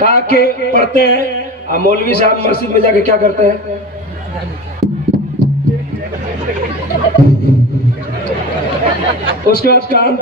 कहा के पढ़ते हैं। अब मौलवी साहब मस्जिद में जाके क्या करते हैं? उसके बाद कान,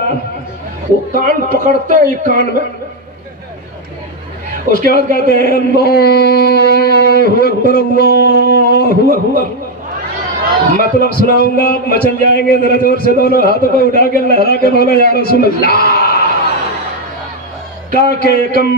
वो कान पकड़ते हैं एक कान में, उसके बाद कहते हैं अल्लाहु अकबर, अल्लाहु अकबर। मतलब सुनाऊंगा, मचल जाएंगे। जरा जोर से दोनों हाथों को उठा के लहरा के बोला या रसूल अल्लाह। काके कम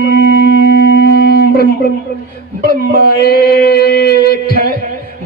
ब्रह्मा एक है,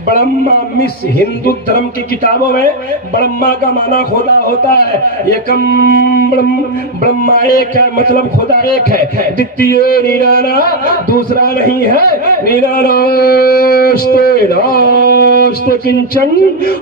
ब्रह्मा मिस हिंदू धर्म की किताबों में ब्रह्मा का माना खुदा होता है। एकम ब्रह्मा एक है, मतलब खुदा एक है। द्वितीय निराला, दूसरा नहीं है। निरालास्ते नास्ते किंचन,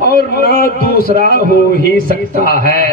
और ना दूसरा हो ही सकता है।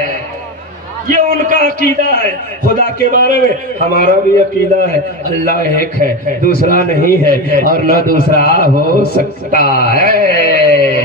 ये उनका अकीदा है। खुदा के बारे में हमारा भी अकीदा है, अल्लाह एक है, दूसरा नहीं है और न दूसरा हो सकता है।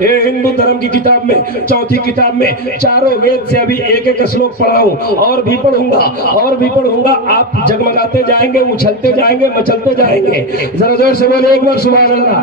ये हिंदू धर्म की किताब में, चौथी किताब में, चारों वेद से अभी एक एक श्लोक पढ़ा हूं, और भी पढ़ूंगा और भी पढ़ूंगा। आप जगमगाते जाएंगे, उछलते जाएंगे, मचलते जाएंगे। जरा जोर से बोले एक बार सुभान अल्लाह।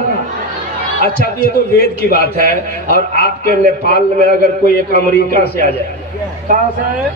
अच्छा, ये तो वेद की बात है। और आपके नेपाल में अगर कोई एक अमेरिका से आ जाए, कहाँ से है?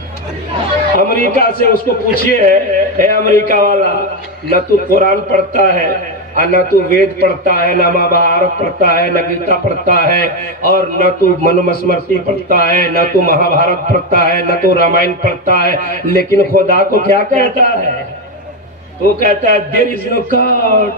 अमेरिका से, उसको पूछिए, ए अमेरिका वाला, न तू कुरान पढ़ता है, न तू वेद पढ़ता है, न महाभारत पढ़ता है, न गीता पढ़ता है, और न तू मनुस्मृति पढ़ता है, न तू महाभारत पढ़ता है, न तू रामायण पढ़ता है, लेकिन खुदा को क्या कहता है? तो कहता है there is no God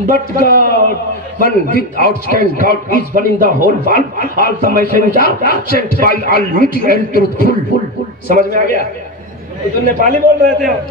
but God, one without stand, God is one in the whole world, all the messenger sent by Almighty and truthful। समझ में आ गया? तो नेपाली बोल रहे थे आप,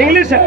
इंग्लिश है।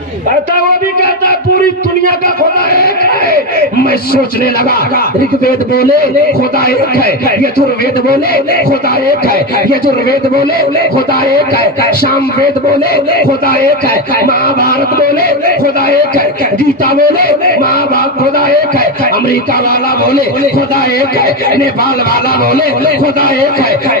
कहता वो भी कहता है पूरी दुनिया का खुदा एक है। मैं सोचने लगा, ऋग्वेद बोले खुदा एक है, यजुर्वेद बोले खुदा एक है, यजुर्वेद बोले खुदा एक है, सामवेद बोले खुदा एक है, महाभारत बोले खुदा एक है, गीता बोले महाभारत खुदा एक है, अमेरिका वाला बोले खुदा एक है, नेपाल वाला बोले खुदा एक है,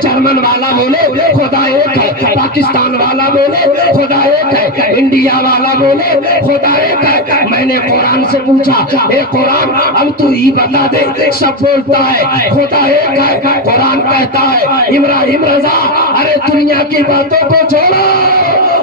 जर्मन वाला बोले खुदा एक है, पाकिस्तान वाला बोले खुदा एक है, इंडिया वाला बोले खुदा एक है। मैंने कुरान से पूछा, ए कुरान अब तू ही बता दे, सब बोलता है खुदा एक है। कुरान कहता है इब्राहिम रजा, अरे दुनिया की बातों को छोड़ो,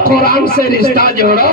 कुरान से रिश्ता जोड़ो।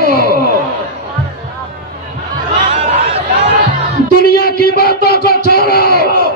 दुनिया की बातों को छोड़ो,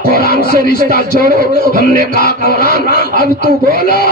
कुरान से रिश्ता जोड़ो। हमने कहा कुरान अब तू बोलो।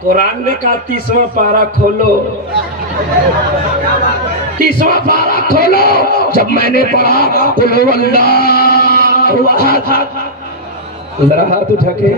कुरान ने कहा 30वां पारा खोलो, 30वां पारा खोलो। जब मैंने पढ़ा कुल हुवल्लाहु अहद, जरा हाथ उठा के,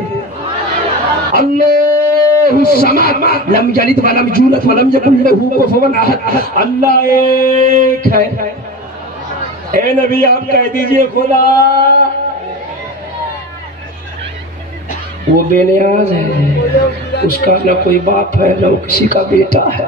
अल्लाहु समद लम यलिद वलम यूलद वलम यकुल लहू कुफुवन अहद, अल्लाह एक है। ए नबी आप कह दीजिए खुदा वो बेनियाज है, उसका न कोई बाप है, न किसी का बेटा है।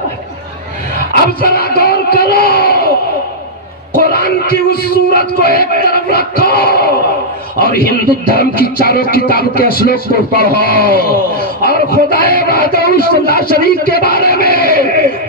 अब जरा गौर करो, कुरान की उस सूरत को एक तरफ रखो और हिंदू धर्म की चारों किताब के श्लोक को पढ़ो और खुदाए वाहिद शरीफ के बारे में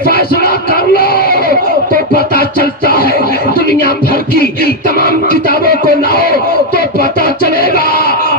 फैसला कर लो, तो पता चलता है। दुनिया भर की तमाम किताबों को लाओ तो पता चलेगा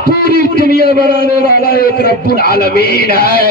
पूरी दुनिया बनाने वाला एक रब्बुल आलमीन है।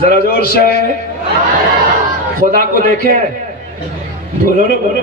जरा जोर से खुदा को देखें, बोलो ना, बोलो।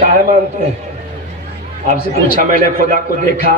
काहे मानते हैं? आपसे पूछा मैंने खुदा को देखा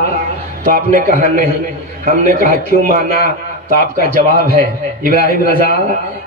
तो आपने कहा नहीं, हमने कहा क्यों माना, तो आपका जवाब है इब्राहिम रजा,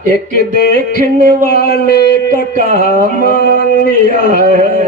एक देखने वाले का कहा मान लिया है,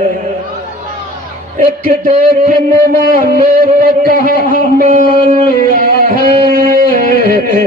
एक देखने वाले का कहा मान लिया है,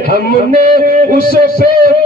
हमने उसे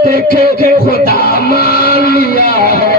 देखे खुदा मान लिया है,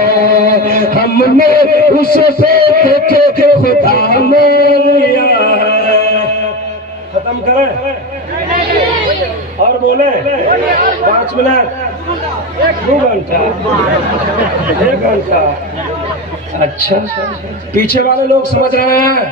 हमने उसे देखे खुदा मान लिया है। खत्म करें और बोले 5 मिनट, 2 घंटा, 1 घंटा। अच्छा, पीछे वाले लोग समझ रहे हैं?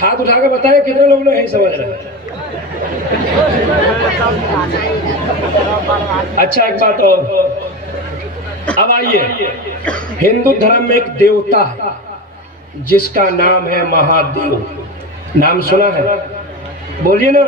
हाथ उठा के बताएं कितने लोग नहीं समझ रहे हैं। अच्छा, एक बात और, अब आइए, हिंदू धर्म में एक देवता है जिसका नाम है महादेव। नाम सुना है? बोलिए ना,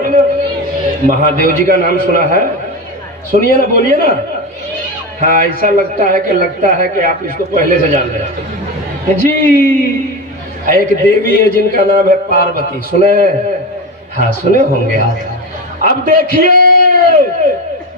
महादेव जी का नाम सुना है? सुनिए ना, बोलिए ना। हाँ, ऐसा लगता है कि आप इसको पहले से जान रहे हैं जी। एक देवी है जिनका नाम है पार्वती, सुने? हाँ, सुने होंगे आप। अब देखिए,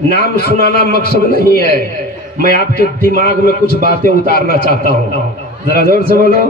नाम सुनाना मकसद नहीं है, मैं आपके दिमाग में कुछ बातें उतारना चाहता हूँ। जरा जोर से बोलो।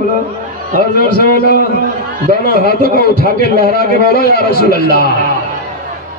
और जोर से बोलो, दोनों हाथों को उठा के लहरा के बोलो या रसूल अल्लाह।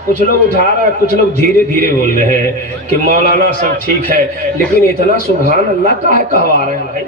कुछ लोग उठा रहे हैं, कुछ लोग धीरे धीरे बोल रहे हैं कि मौलाना सब ठीक है, लेकिन इतना सुभान अल्लाह का है कहवा रहे हैं भाई।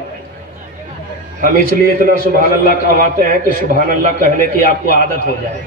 हम इसलिए इतना सुभान अल्लाह कहवाते हैं कि सुभान अल्लाह कहने की आपको आदत हो जाए।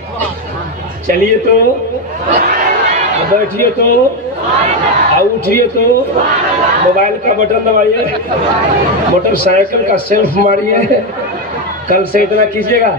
चलिए तो, बैठिए तो, उठिए तो, मोबाइल का बटन दबाइए, मोटरसाइकिल का सेल्फ मारिए। कल से इतना कीजिएगा,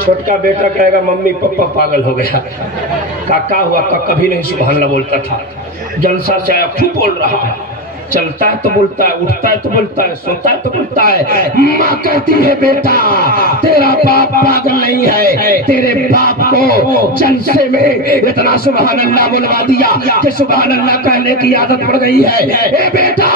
छोटका बेटा कहेगा मम्मी पापा पागल हो गया, काका हुआ का कभी नहीं सुभान अल्लाह बोलता था, जलसा से आया खूब बोल रहा है, चलता है तो बोलता है, उठता है तो बोलता है, सोता है तो बोलता है। माँ कहती है बेटा तेरा बाप पागल नहीं है, तेरे बाप को जलसे में इतना सुभान अल्लाह बुलवा दिया कि सुभान अल्लाह कहने की आदत पड़ गई है। ए बेटा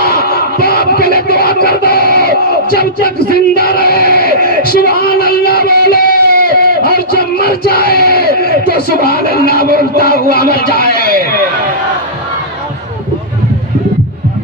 बाप के लिए दुआ कर दो, जब तक जिंदा रहे सुभान अल्लाह बोले, और जब मर जाए तो सुभान अल्लाह बोलता हुआ मर जाए।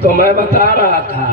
तो मैं बता रहा था,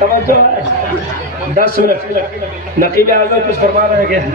तवज्जो है, 10 मिनट नकीब आज़म कुछ फरमा रहे हैं।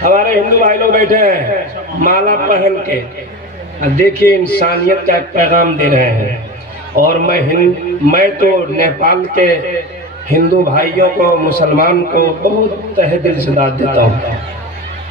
हमारे हिंदू भाई लोग बैठे हैं माला पहन के, देखिए इंसानियत का एक पैगाम दे रहे हैं। और मैं तो नेपाल के हिंदू भाइयों को, मुसलमान को बहुत तहे दिल से दाद देता हूँ।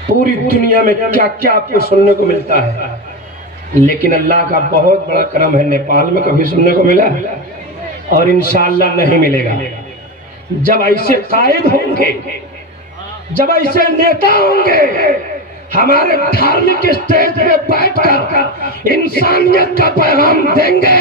पूरी दुनिया में क्या क्या आपको सुनने को मिलता है, लेकिन अल्लाह का बहुत बड़ा करम है, नेपाल में कभी सुनने को मिला और इंशाअल्लाह नहीं मिलेगा। जब ऐसे कायद होंगे, जब ऐसे नेता होंगे, हमारे धार्मिक स्टेज पे बैठकर इंसानियत का पैगाम देंगे,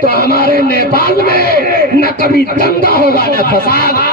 तो हमारे नेपाल में न कभी दंगा होगा न फसाद।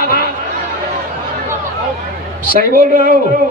सही बोल रहा हूँ,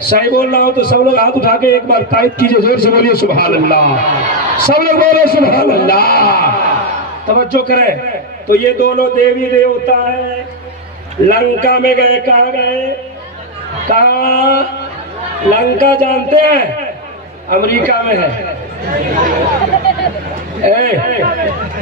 सही बोल रहा हूँ। तो सब लोग हाथ उठा के एक बार तायद कीजिए, जोर से बोलिए सुभान अल्लाह। सब लोग बोले सुभान अल्लाह। तवज्जो करें। तो ये दोनों देवी देवता है, लंका में गए, कहाँ गए? कहाँ? लंका जानते हैं? अमेरिका में है।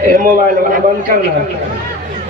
ए मोबाइल वाला बंद करना,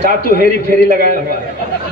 चातू हेरी फेरी लगाया हुआ।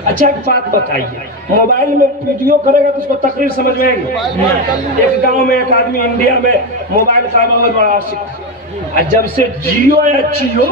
अच्छा एक बात बताइए, मोबाइल में वीडियो करेगा तो उसको तकरीर समझ में आएगी। एक गांव में एक आदमी इंडिया में मोबाइल का बहुत बड़ा आशिक था, जब से जियो या जियो,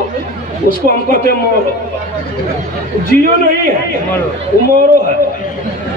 उसको हम कहते हैं मोरो। जियो नहीं है, वो मोरो है।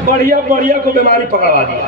बढ़िया बढ़िया को बीमारी पकड़वा दिया।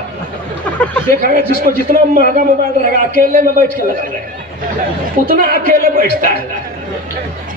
देखा जिसको जितना महंगा मोबाइल रहेगा, अकेले में बैठ के लगा रहेगा, उतना अकेले बैठता है।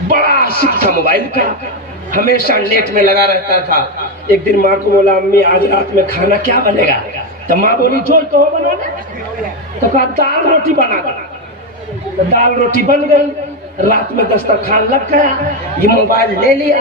बड़ा आशिक था मोबाइल का, हमेशा नेट में लगा रहता था। एक दिन माँ को बोला अम्मी आज रात में खाना क्या बनेगा? तो माँ बोली जो कहो बना दे। तो कहा दाल रोटी बना दो। तो दाल रोटी बन गई। रात में दस्तरखान लग गया, ये मोबाइल ले लिया,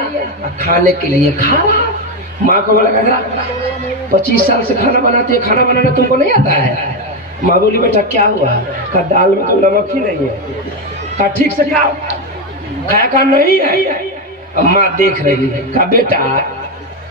खाने के लिए खा। माँ को बोला 25 साल से खाना बनाती है, खाना बनाना तुमको नहीं आता है? माँ बोली बेटा क्या हुआ? कहा दाल में तो नमक ही नहीं है। कहा ठीक से खाओ। खाया? कहा नहीं है। माँ देख रही है। कहा बेटा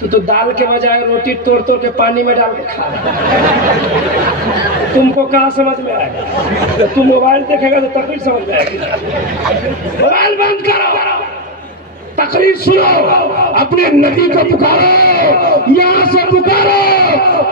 तो दाल के बजाय रोटी तोड़ तोड़ के पानी में डाल के खा। तुमको कहाँ समझ में आएगा? तो तुम मोबाइल देखेगा तो तकरीर समझ में आएगी। मोबाइल बंद करो, तकरीर सुनो, अपने नबी को पुकारो, यहाँ से पुकारो,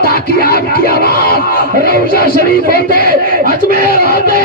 ताकि आपकी आवाज रौजा शरीफ होते, अजमेर होते,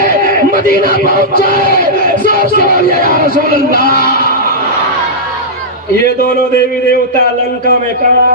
मदीना पहुंच जाए। जोर से बोलिए या रसूल अल्लाह। ये दोनों देवी देवता लंका में कहा,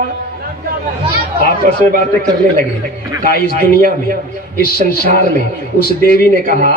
आपस में बातें करने लगे। कहा इस दुनिया में, इस संसार में, उस देवी ने कहा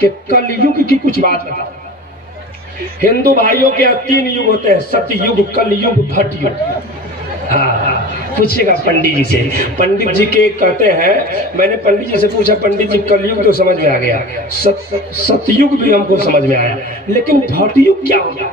कि कल युग की कुछ बात बताओ। हिंदू भाइयों के 3 युग होते हैं, सतयुग, कल युग, भट युग। हाँ, पूछेगा पंडित जी से। पंडित जी के कहते हैं, मैंने पंडित जी से पूछा, पंडित जी कलयुग तो समझ में आ गया, सतयुग भी हमको समझ में आया, लेकिन भटयुग क्या होगा?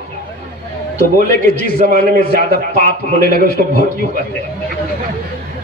तो बोले कि जिस जमाने में ज्यादा पाप होने लगे उसको भटयुग कहते हैं।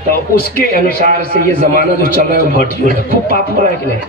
तो उसके अनुसार से ये जमाना जो चल रहा है वो भटयुग है। खूब पाप हो रहा है कि नहीं?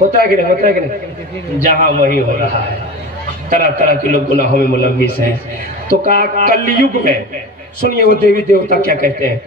होता है कि नहीं? होता है कि नहीं? जहाँ वही हो रहा है, तरह तरह के लोग गुनाहों में मुलव्विस हैं। तो कहा कलयुग में, सुनिए वो देवी देवता क्या कहते हैं।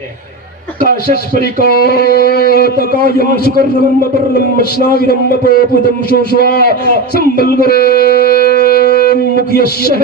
मुख्यस्य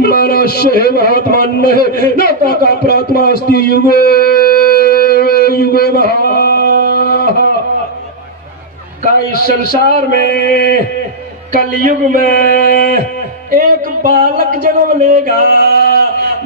मानस्य महात्मान्य नाता का प्रात्मा अस्ति युगे युगे महा का इस संसार में कलयुग में एक बालक जन्म लेगा।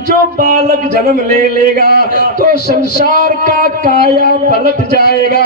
जो बालक जन्म ले लेगा तो संसार का काया पलट जाएगा।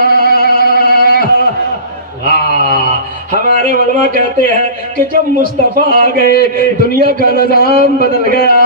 हमारे उलमा कहते हैं कि जब मुस्तफा आ गए दुनिया का निजाम बदल गया।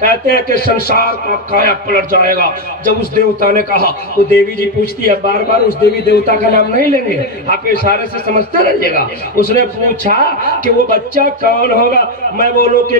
कहते हैं कि संसार का काया पलट जाएगा। जब उस देवता ने कहा, वो देवी जी पूछती है बार बार, उस देवी देवता का नाम नहीं लेंगे, आप इशारे से समझते रहिएगा। उसने पूछा कि वो बच्चा कौन होगा। मैं बोलूं कि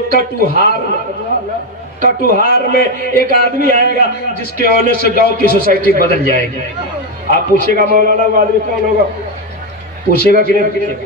कटुहार में एक आदमी आएगा जिसके आने से गांव की सोसाइटी बदल जाएगी। आप पूछेगा मौलाना वो आदमी कौन होगा, पूछेगा कि नहीं?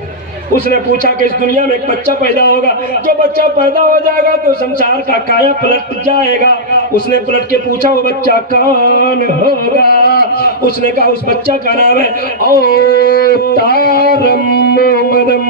उसने पूछा कि इस दुनिया में एक बच्चा पैदा होगा, जो बच्चा पैदा हो जाएगा तो संसार का काया पलट जाएगा। उसने पलट के पूछा वो बच्चा कौन होगा। उसने कहा उस बच्चा का नाम है अवतारम मोहम्मदम,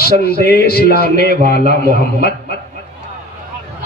संदेश लाने वाला मोहम्मद।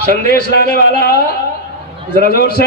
संदेश लाने वाला, जरा जोर से,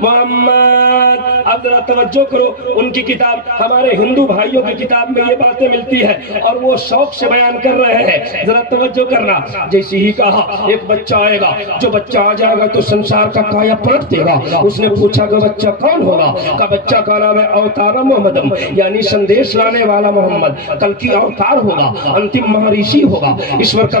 मोहम्मद। अब जरा तवज्जो करो, उनकी किताब, हमारे हिंदू भाइयों की किताब में ये बातें मिलती है और वो शौक से बयान कर रहे हैं। जरा तवज्जो करना। जैसे ही कहा एक बच्चा आएगा, जो बच्चा आ जाएगा तो संसार का काया पलट देगा। उसने पूछा कि बच्चा कौन होगा। का बच्चा का नाम है अवतार मोहम्मदम, यानी संदेश लाने वाला मोहम्मद। कल की अवतार होगा, अंतिम महर्षि होगा, ईश्वर का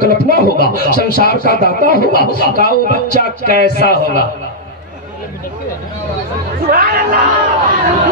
कल्पना होगा, संसार का दाता होगा। का वो बच्चा कैसा होगा,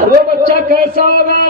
वो बच्चा कैसा होगा।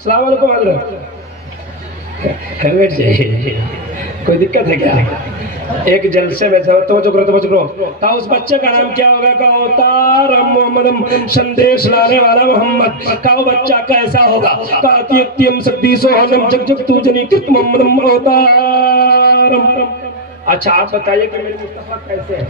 सलाम अलैकुम हज़रत, कोई दिक्कत है क्या? एक जलसे में तो उस बच्चे का नाम क्या होगा? का अवतार मोहम्मदम, संदेश लाने वाला मोहम्मद। का वो बच्चा कैसा होगा? का अत्यम सद्दीसो हनम जग जग तू जनी कृत मोहम्मदम अवतारम। अच्छा आप बताइए कि मेरे मुस्तफा कैसे है?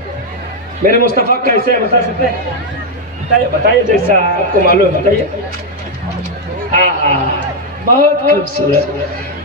मेरे मुस्तफा कैसे है बता सकते हैं? बताइए जैसा आपको मालूम है बताइए। बहुत खूबसूरत।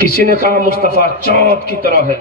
किसी ने कहा मुस्तफा चांद की तरह है।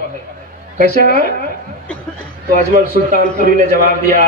कैसे है? तो अजमल सुल्तानपुरी ने जवाब दिया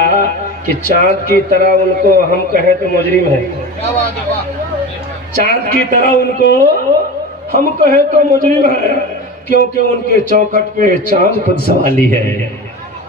कि चांद की तरह उनको हम कहें तो मुजरिम है। चांद की तरह उनको हम कहें तो मुजरिम है, क्योंकि उनके चौखट पे चांद खुद सवाली है।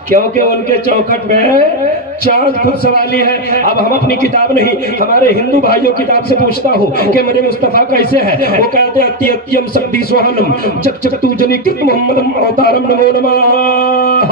क्योंकि उनके चौखट में चांद खुद सवाली है। अब हम अपनी किताब नहीं, हमारे हिंदू भाइयों किताब से पूछता हूँ कि मेरे मुस्तफा कैसे है। वो कहते हैं अत्यम शक्ति सोहनम जग जग तू जनी कृत मोहम्मदम अवतारम नमो नमः।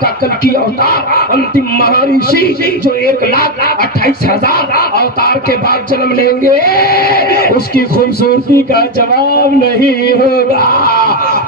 का कल की अवतार अंतिम महर्षि जो 1,28,000 अवतार के बाद जन्म लेंगे, उसकी खूबसूरती का जवाब नहीं होगा।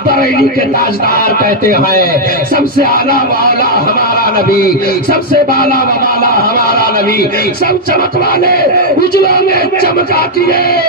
बरेली के ताजदार कहते हैं सबसे आला वाला हमारा नबी, सबसे बाला वाला हमारा नबी, सब चमक वाले उजलों में चमका किए,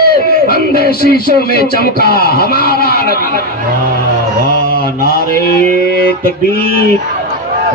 अंधे शीशों में चमका हमारा नबी। वाह वाह, नारे तकबीर,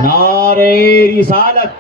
नारे रिसालत।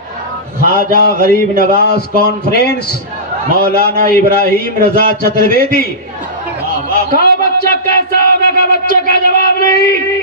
ख्वाजा गरीब नवाज कॉन्फ्रेंस, मौलाना इब्राहिम रजा चतुर्वेदी। का बच्चा कैसा होगा? का बच्चे का जवाब नहीं।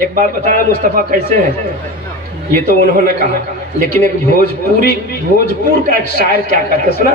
एक बात बताया मुस्तफा कैसे है, ये तो उन्होंने कहा, लेकिन एक भोजपुर का एक शायर क्या कहते सुना?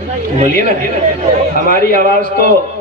बोलिए ना। हमारी आवाज तो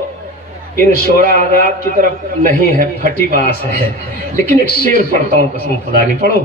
इन शोरा आजाद की तरफ नहीं है, फटी बास है, लेकिन एक शेर पढ़ता हूँ कसम खुदा की। पढ़ो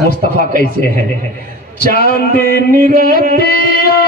मुस्तफा कैसे है। चांदनी रहतिया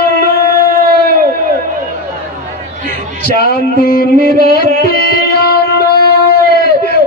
चांदनी रहतिया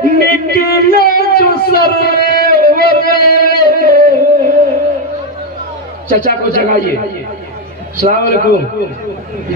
निकले जो सरवर। चचा को जगाइए, सलाम अलैकुम,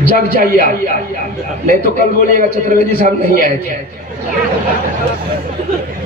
जग जाइए आप, नहीं तो कल बोलिएगा चतुर्वेदी साहब नहीं आए थे।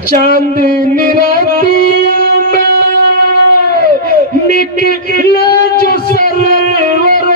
चांदनी रातिया में निकले जो सरवर,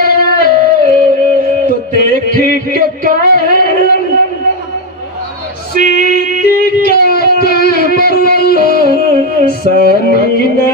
तो देख के कहलन सीधी का सनीना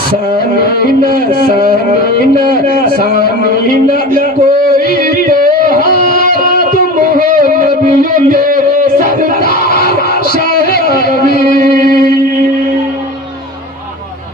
सामीना सामीना सामीना कोई तो हाथ मोहब्बत नबियों के सरदार शाह नबी।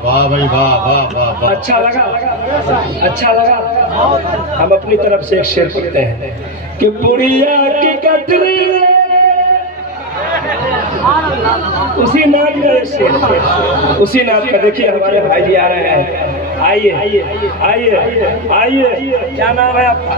वाह भाई वाह वाह वाह वाह। अच्छा लगा, अच्छा लगा। हम अपनी तरफ से एक शेर पढ़ते हैं कि बुढ़िया की कटरी, उसी नाम का शेर, उसी नाम का। देखिए हमारे भाई जी आ रहे हैं, आइए आइए आइए आइए। क्या नाम है आपका?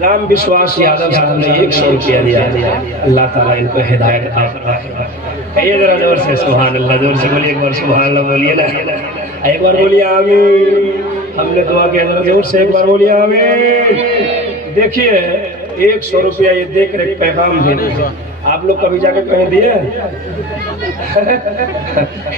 राम विश्वास यादव साहब ने 100 रुपया दिया। अल्लाह ताला इनको हिदायत अता फरमाए। ये जरा जोर से सुभान अल्लाह, जोर से बोलिए, एक बार सुभान अल्लाह बोलिए ना, एक बार बोलिए आमीन। हमने दुआ किया, जरा जोर से एक बार बोलिए आमीन। देखिए 100 रुपया ये देख रहे पैगाम देने, आप लोग कभी जाके कहीं दिए?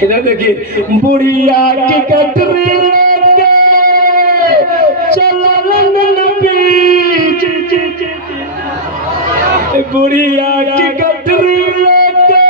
इधर देखिए, बुढ़िया की कटरी बुढ़िया की कटरी लेके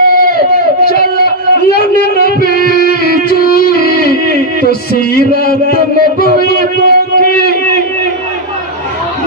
चलन नबी जी, तो सीरत नबवी की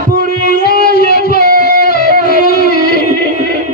बुढ़िया ये बोली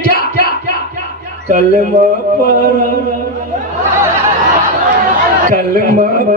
क्या कलमा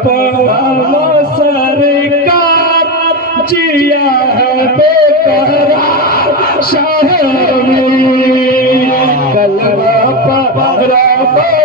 पढ़ा सरकार जिया है बेकरार शाह में, कलमा पढ़ा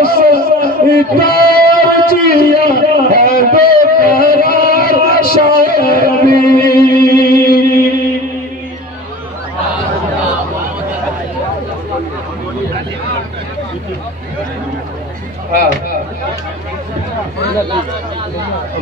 सरकार जिया है बेकरार शाह में।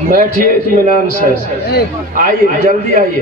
बैठिए इत्मीनान से, आइए जल्दी आइए,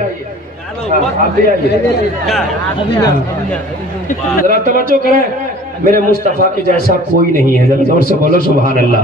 आप भी आइए। जरा तवज्जो करें, मेरे मुस्तफा के जैसा कोई नहीं है। जरा जोर से बोलो सुभान अल्लाह,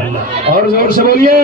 और जोर से बोलिए,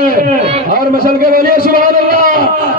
और मसल के बोलिए सुभान अल्लाह।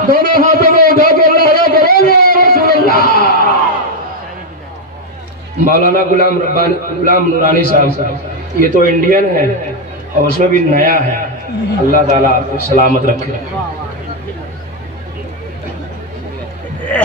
दोनों हाथों में उठा के अल्लाह बोलिए रसूल अल्लाह। मौलाना गुलाम नूरानी साहब, ये तो इंडियन है और उसमें भी नया है। अल्लाह ताला आपको सलामत रखे।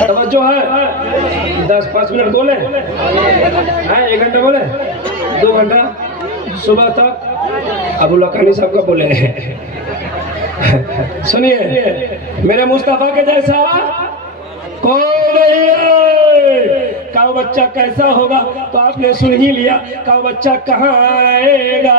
तवज्जो है, 10-5 मिनट बोले हैं, 1 घंटा बोले, 2 घंटा सुबह तक अबू लकानी साहब का बोले। सुनिए, मेरे मुस्तफा के जैसा कौन नहीं है। का बच्चा कैसा होगा तो आपने सुन ही लिया, का बच्चा कहाँ आएगा।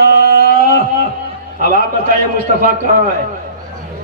अब आप बताइए मुस्तफा कहाँ है,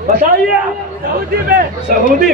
बताइए। सऊदी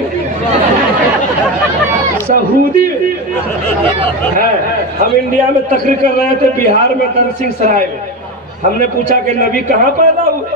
है। हम इंडिया में तकरीर कर रहे थे, बिहार में दरसिंह सराय में। हमने पूछा कि नबी कहाँ पैदा हुए,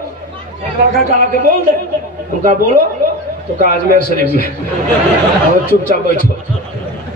कहा के बोल दे। उनका बोलो तो कहा अजमेर शरीफ में, और चुपचाप बैठो।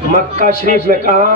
मक्का शरीफ में कहा,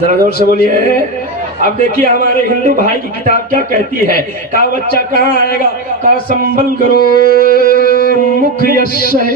जरा जोर से बोलिए। अब देखिए हमारे हिंदू भाई की किताब क्या कहती है, का बच्चा कहाँ आएगा, का संबल करो मुख्य यश है,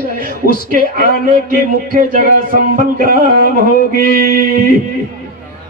उसके आने की मुख्य जगह संबल ग्राम होगी।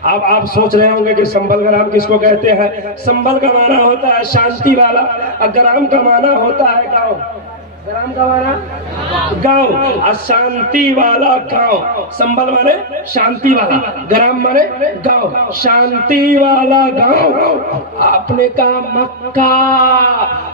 अब आप सोच रहे होंगे कि संबल ग्राम किसको कहते हैं। संबल का माना होता है शांति वाला, और ग्राम का माना होता है गाँव। ग्राम का माना गाँव, अशांति वाला गाँव। संबल माने शांति वाला, ग्राम माने गाँव, शांति वाला गाँव। आपने कहा मक्का,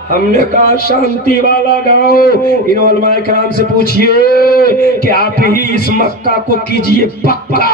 हमने कहा शांति वाला गाँव। इन उलमाए किराम से पूछिए कि आप ही इस मक्का को कीजिए पक्का,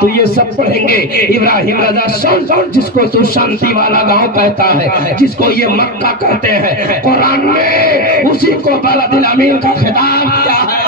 तो ये सब पढ़ेंगे। इब्राहिम रजा सुन, जिसको तू शांति वाला गाँव कहता है, जिसको ये मक्का कहते हैं, कुरान में उसी को बलदिल अमीन का खिताब किया है।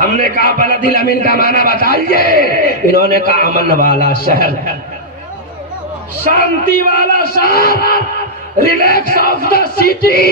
हमने कहा बलदिल अमीन का माना बताइए। इन्होंने कहा अमन वाला शहर, शांति वाला शहर, रिलैक्स ऑफ द सिटी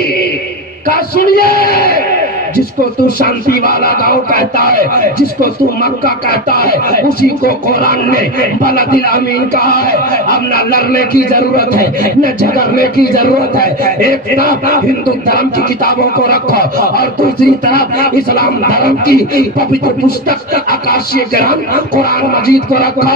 का सुनिए। जिसको तू शांति वाला गांव कहता है, जिसको तू मक्का कहता है, उसी को कुरान ने बलदिल अमीन कहा है। अब न लड़ने की जरूरत है, न झगड़ने की जरूरत है। एक तरफ हिंदू धर्म की किताबों को रखो और दूसरी तरफ इस्लाम धर्म की पवित्र पुस्तक आकाशीय ग्रंथ कुरान मजीद को रखो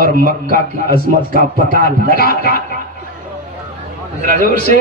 और मक्का की अजमत का पता लगा। जोर से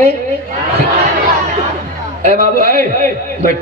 बाबू बैठ,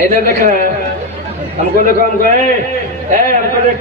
इधर देख रहे हैं। हमको देखो, हमको हमको देख,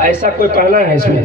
ऐसा कोई पहना है इसमें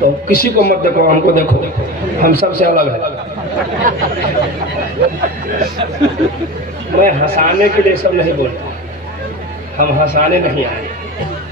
तो किसी को मत देखो, हमको देखो, हम सबसे अलग है। मैं हंसाने के लिए सब नहीं बोलता, हम हंसाने नहीं आए,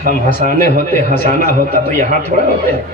हम हंसाने होते, हंसाना होता तो यहाँ थोड़ा होते हैं।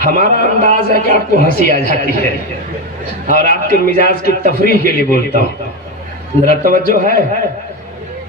हमारा अंदाज है कि आपको हंसी आ जाती है और आपके मिजाज की तफरीह के लिए बोलता हूँ, जरा तवज्जो है।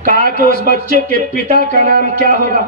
कहा कि उस बच्चे के पिता का नाम क्या होगा,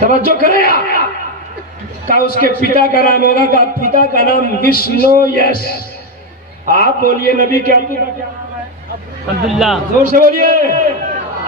तवज्जो करें आप। का उसके पिता का नाम होगा, का पिता का नाम विष्णु यश। आप बोलिए नबी क्या अब्दुल्ला, जोर से बोलिए,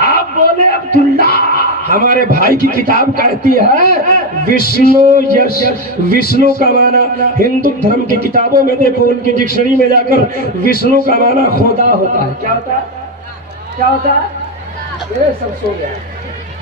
आप बोले अब्दुल्ला। हमारे भाई की किताब कहती है विष्णु यश। विष्णु का माना हिंदू धर्म की किताबों में देखो, उनकी डिक्शनरी में जाकर विष्णु का माना खुदा होता है। क्या होता है, क्या होता है? ये सब सो गया,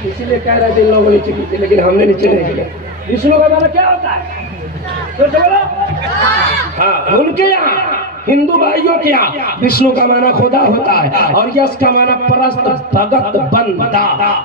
इसीलिए कह रहे थे इन लोगों नीचे गिरते, लेकिन हमने नीचे नहीं गिरा। विष्णु का माना क्या होता है? तो बोलो। हाँ, उनके यहाँ हिंदू भाइयों के यहाँ विष्णु का माना खुदा होता है और यश का माना परस्त भगत बंदा।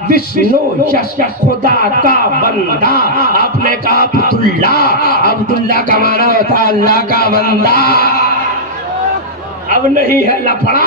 विष्णु यश खुदा का बंदा। आपने कहा अब्दुल्ला, अब्दुल्ला का माना होता है अल्लाह का बंदा। अब नहीं है लफड़ा,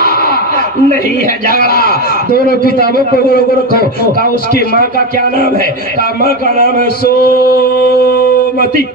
नहीं है झगड़ा, दोनों किताबों को रखो। का उसकी माँ का क्या नाम है? का माँ का नाम है सोमती।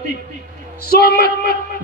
सोमत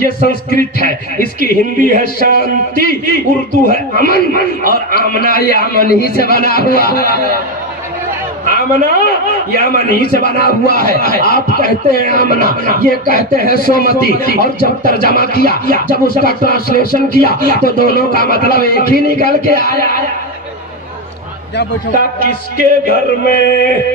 ये संस्कृत है, इसकी हिंदी है शांति, उर्दू है अमन, और आमना ये अमन ही से बना हुआ है। आमना ये अमन ही से बना हुआ है। आप कहते हैं आमना, ये कहते हैं सोमती। और जब तर्जमा किया, जब उसका ट्रांसलेशन किया तो दोनों का मतलब एक ही निकल के आया।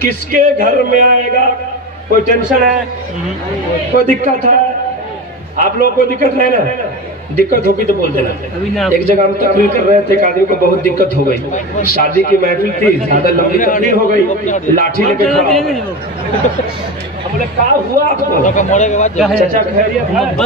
किसके घर में आएगा? कोई टेंशन है, कोई दिक्कत है? आप लोग को दिक्कत है ना? दिक्कत होगी तो बोल देना। एक जगह हम तकरीर कर रहे थे, एक आदमी को बहुत दिक्कत हो गई। शादी की महफिल थी, ज्यादा लंबी तकरीर हो गई, लाठी लेके खड़ा हो गया। हमने कहा हुआ आपको? चाचा खैरियत है?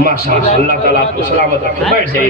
माशाअल्लाह, अल्लाह ताला आपको सलामत रखे, बैठ जाइए।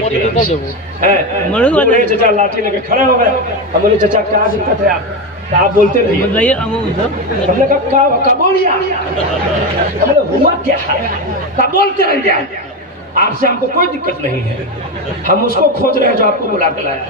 चाचा लाठी लेके खड़े हो गए। हम बोले चाचा क्या दिक्कत है आप? आप बोलते रहिए। हमने कहा बोलिए, हमने हुआ क्या है? कब बोलते रहिए, आपसे हमको कोई दिक्कत नहीं है, हम उसको खोज रहे हैं जो आपको बुला के लाया।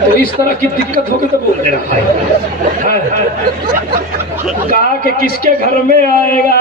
तो इस तरह की दिक्कत होगी तो बोल देना भाई। कहा कि किसके घर में आएगा?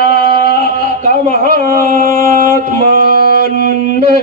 का महात्मा ने,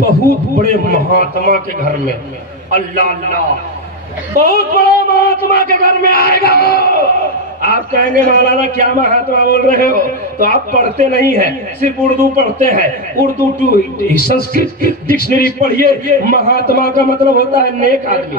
बहुत बड़े महात्मा के घर में। अल्लाह अल्लाह, बहुत बड़ा महात्मा के घर में आएगा। आप कहेंगे मौलाना क्या महात्मा बोल रहे हो? तो आप पढ़ते नहीं है, सिर्फ उर्दू पढ़ते हैं। उर्दू टू संस्कृत डिक्शनरी पढ़िए। महात्मा का मतलब होता है नेक आदमी।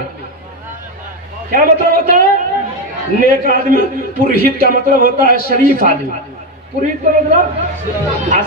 क्या मतलब होता है? नेक आदमी। पुरोहित का मतलब होता है शरीफ आदमी। पुरोहित का मतलब,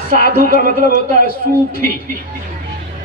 साधु का मतलब होता है सूफी।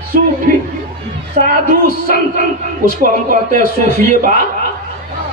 सूफी, साधु, संत, उसको हम कहते हैं सूफिये बा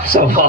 सभा।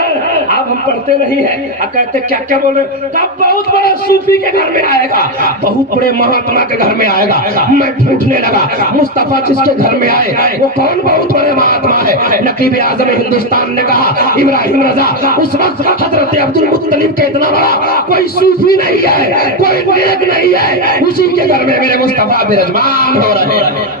आप हम पढ़ते नहीं है, कहते क्या क्या बोल रहे? तब बहुत बड़ा सूफी के घर में आएगा, बहुत बड़े महात्मा के घर में आएगा। मैं पूछने लगा, मुस्तफा जिसके घर में आए वो कौन बहुत बड़े महात्मा है? नकीब आजम हिंदुस्तान ने कहा इब्राहिम रजा। उस वक्त हजरत अब्दुल मुत्तलिब के इतना बड़ा कोई सूफी नहीं है, कोई नेक नहीं है, उसी के घर में मेरे मुस्तफा विराजमान हो रहे हैं।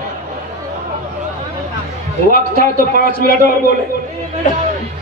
वक्त है तो 5 मिनट और बोले।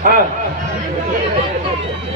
हाँ,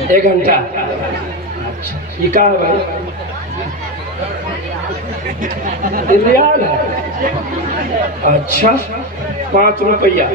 1 घंटा। ये कहा है भाई? रियाल है। अच्छा, 5 रुपया।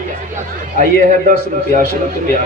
ये है 10 रुपया, 10 रुपया।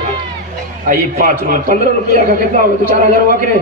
ये 5 रुपया, 15 रुपया का कितना होगा? तो 4000 हुआ कि नहीं?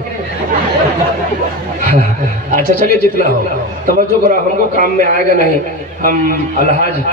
अच्छा चलिए, जितना हो। तवज्जो करो, हमको काम में आएगा नहीं। हम अलहाज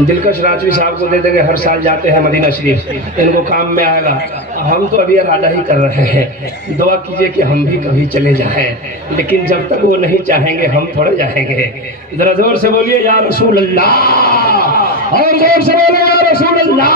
दिलकश राजवी साहब को दे देंगे, हर साल जाते हैं मदीना शरीफ, इनको काम में आएगा। हम तो अभी इरादा ही कर रहे हैं। दुआ कीजिए कि हम भी कभी चले जाएं, लेकिन जब तक वो नहीं चाहेंगे हम थोड़े जाएंगे। जरा जोर से बोलिए या रसूल अल्लाह, और जोर से बोलिए या रसूल अल्लाह।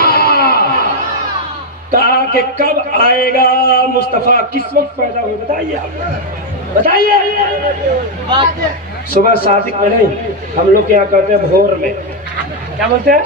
कहा कि कब आएगा मुस्तफा, किस वक्त पैदा हुए? बताइए आप, बताइए। सुबह सादिक में नहीं, हम लोग यहाँ कहते हैं भोर में। क्या बोलते हैं?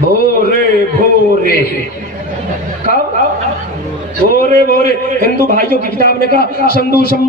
भोरे भोरे। कब? भोरे भोरे। हिंदू भाइयों की किताब ने कहा संदूषम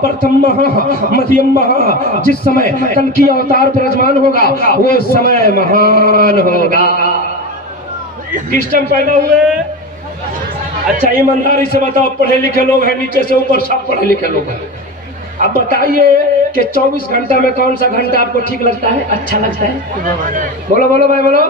प्रथम मध्यम, जिस समय कल की अवतार विराजमान होगा वो समय महान होगा। किस टाइम पैदा हुए? अच्छा ईमानदारी से बताओ, पढ़े लिखे लोग हैं, नीचे से ऊपर सब पढ़े लिखे लोग हैं। अब बताइए कि 24 घंटा में कौन सा घंटा आपको ठीक लगता है, अच्छा लगता है? बोलो बोलो भाई बोलो।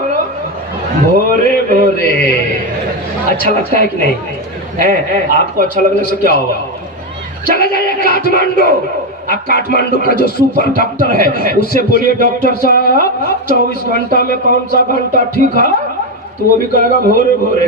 भोरे भोरे अच्छा लगता है कि नहीं है? आपको अच्छा लगने से क्या होगा? चले जाइए काठमांडू। अब काठमांडू का जो सुपर डॉक्टर है उससे बोलिए डॉक्टर साहब 24 घंटा में कौन सा घंटा ठीक है, तो वो भी कहेगा भोरे भोरे।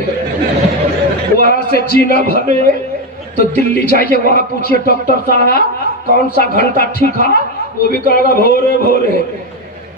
वहां से जीना भरे तो दिल्ली जाइए, वहां पूछिए डॉक्टर साहब कौन सा घंटा ठीक है, वो भी कहेगा भोरे भोरे।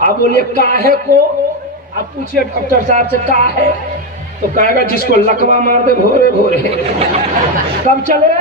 आप बोलिए काहे को, आप पूछिए डॉक्टर साहब से काहे, तो कहेगा जिसको लकवा मार दे भोरे भोरे। कब चले?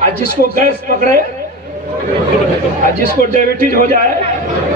आज जिसको गैस पकड़े, आज जिसको डायबिटीज हो जाए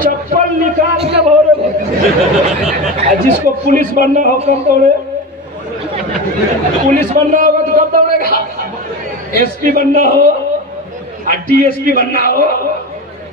चप्पल निकाल के भोरे भोरे। आज जिसको पुलिस बनना हो कब दौड़े? पुलिस बनना होगा तो कब दौड़ेगा? एसपी बनना हो और डीएसपी बनना हो,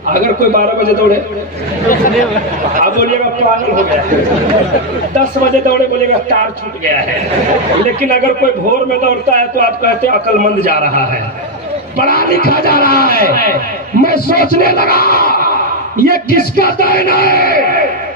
अगर कोई 12 बजे दौड़े आप बोलिएगा पागल हो गया। 10 बजे दौड़े बोलिएगा तार छूट गया है। लेकिन अगर कोई भोर में दौड़ता है तो आप कहते हैं अक्लमंद जा रहा है, पढ़ा लिखा जा रहा है। मैं सोचने लगा ये किसका दायन है,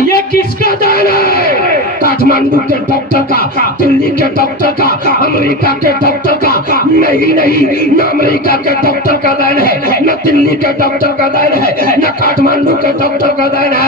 ये किसका दायन है? काठमांडू के डॉक्टर का, दिल्ली के डॉक्टर का, अमेरिका के डॉक्टर का? नहीं नहीं, न अमेरिका के डॉक्टर का दायन है, न दिल्ली के डॉक्टर का दायन है, न काठमांडू के डॉक्टर का दायन है।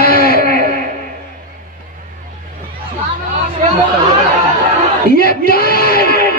ये दायन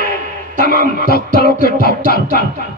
तमाम डॉक्टरों के डॉक्टर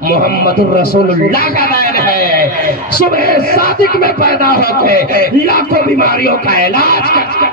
मोहम्मद रसूलुल्लाह का दायन है। सुबह सादिक में पैदा होकर लाखों बीमारियों का इलाज करते।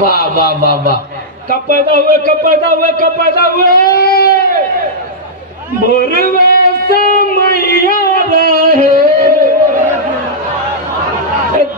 वाह वाह वाह वाह। कब पैदा हुए, कब पैदा हुए, कब पैदा हुए? भोरवा मैया रहे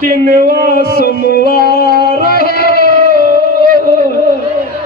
दिनवा सोमवार हो,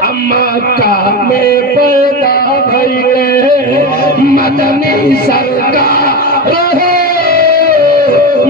अम्मा का में पैदा भइले मदनी सरकार हो,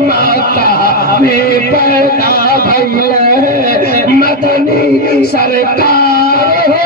माता में पैदा भइले मदनी सरकार हो।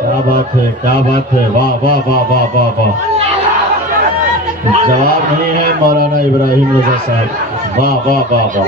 क्या बात है, क्या बात है, वाह वाह वाह वाह वाह वाह। जवाब नहीं है मौलाना इब्राहिम रजा साहब, वाह वाह वाह वाह।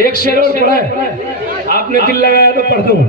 एक शेर और पढ़ा है, आपने दिल लगाया तो पढ़ दूं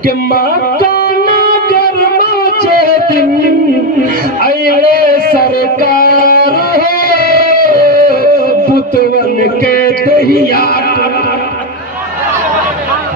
कि माँ का नागर माचे दिन अरे सरकार हो, बुतवन के दहिया,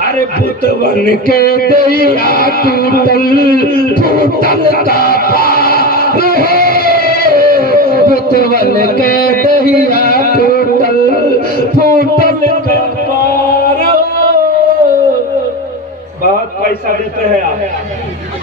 अरे बुतवन के दहिया टूटल टूटल का पार हो, बुतवन के दहिया टूटल टूटल का पार हो। बहुत पैसा देते हैं आप,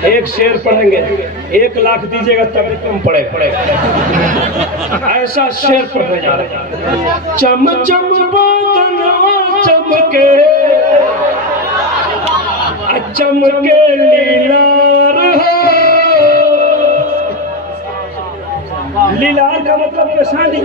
एक शेर पढ़ेंगे 1 लाख दीजिएगा तब भी कम पड़ेगा। ऐसा शेर पढ़ने जा रहे हैं। चम चम बदनवा चमके, चमके लीलार हो। लीलार का मतलब पेशानी,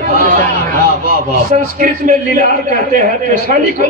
संस्कृत में लीलार कहते हैं पेशानी को।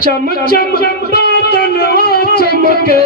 चम चम बदनवा चमके,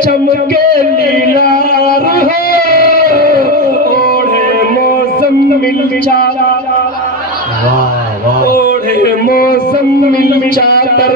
चमके लीलार हो, ओढ़े मौसम मिल चादर, ओढ़े मौसम मिल चादर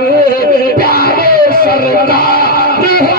प्यारे सरकार हो,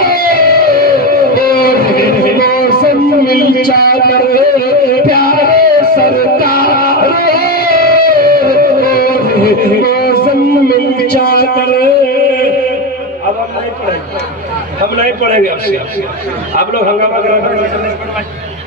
ओढ़े मौसम मिल चादर प्यारे सरकार हो, ओढ़े मौसम मिल चादर हम नहीं पढ़ेंगे आपसे। आप लोग हंगामा करा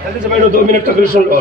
जल्दी से बैठो, 2 मिनट तक सुन लो।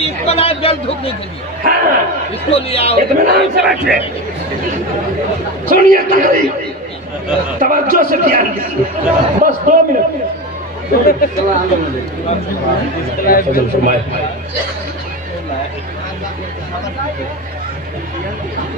इसको ना जल धूपने के लिए हाँ, इसको लिया इत्मीनान से बैठे, सुनिए तकरीर, तवज्जो से ध्यान दीजिए, बस 2 मिनट।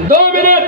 2 मिनट।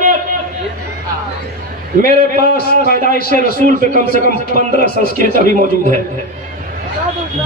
मेरे पास पैदाइश रसूल पे कम से कम 15 संस्कृत अभी मौजूद है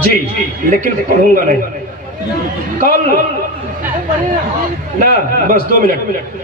जी, लेकिन पढ़ूंगा नहीं कल ना, बस 2 मिनट।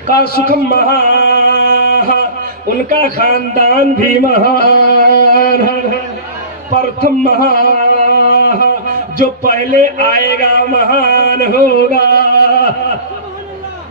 का सुखम महा, उनका खानदान भी महान है। प्रथम महा, जो पहले आएगा महान होगा।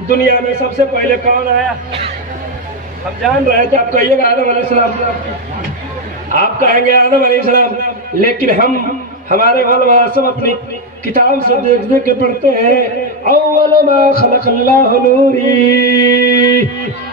दुनिया में सबसे पहले कौन आया? हम जान रहे थे, आप कहिएगा आदम अलैहिस्सलाम, आप कहेंगे आदम अलैहिस्सलाम, लेकिन हमारे वाला सब अपनी किताब से देख देख के पढ़ते हैं। अव्वल मा खलक़ल्लाहु नूरी,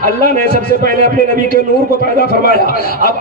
अल्लाह ने सबसे पहले अपने नबी के नूर को पैदा फरमाया।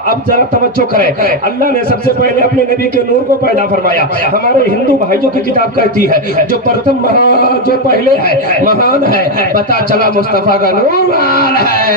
अब जरा तवज्जो करें, अल्लाह ने सबसे पहले अपने नबी के नूर को पैदा फरमाया। हमारे हिंदू भाइयों की किताब कहती है जो प्रथम महा, जो पहले है, महान है। पता चला मुस्तफा का नूर महान है।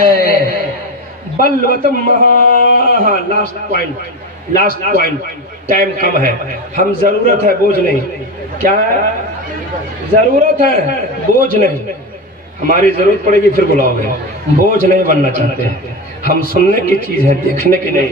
बलवतम महा, लास्ट पॉइंट, टाइम कम है, हम जरूरत है बोझ नहीं। क्या है? जरूरत है बोझ नहीं। हमारी जरूरत पड़ेगी फिर बुलाओगे, बोझ नहीं बनना चाहते हम। सुनने की चीज है, देखने की नहीं।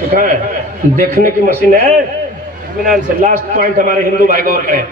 ठीक है, देखने की मशीन है। इत्मीनान से लास्ट पॉइंट हमारे हिंदू भाई गौर करें।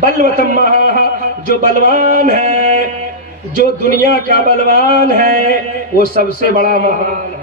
बलवतम महा, जो बलवान है, जो दुनिया का बलवान है, वो सबसे बड़ा महान है।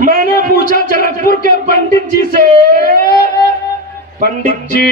मैंने पूछा जनकपुर के पंडित जी से, पंडित जी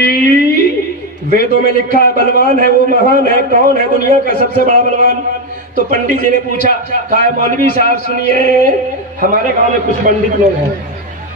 वेदों में लिखा है बलवान है वो महान है, कौन है दुनिया का सबसे बड़ा बलवान? तो पंडित जी ने पूछा, कहा मौलवी साहब सुनिए, हमारे गांव में कुछ पंडित लोग हैं,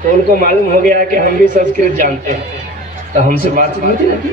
तो उनको मालूम हो गया कि हम भी संस्कृत जानते हैं, तो हमसे बातचीत नहीं होती।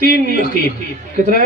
3 नकीब, कितने?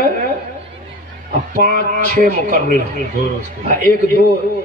5-6 मुकर्रिर,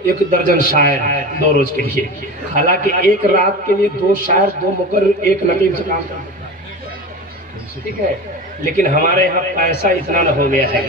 एक दर्जन शायर 2 रोज के लिए। हालांकि एक रात के लिए 2 शायर, 2 मुकर्रिर, 1 नकीब से काम करते, ठीक है। लेकिन हमारे यहाँ पैसा इतना न हो गया है।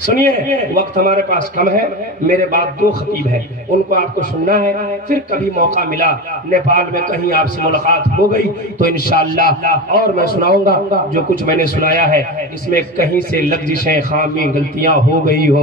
सुनिए, वक्त हमारे पास कम है। मेरे बाद 2 खतीब हैं, उनको आपको सुनना है। फिर कभी मौका मिला, नेपाल में कहीं आपसे मुलाकात हो गई तो इंशाअल्लाह और मैं सुनाऊंगा। जो कुछ मैंने सुनाया है इसमें कहीं से लग़ज़िशें, खामी, गलतियां हो गई हो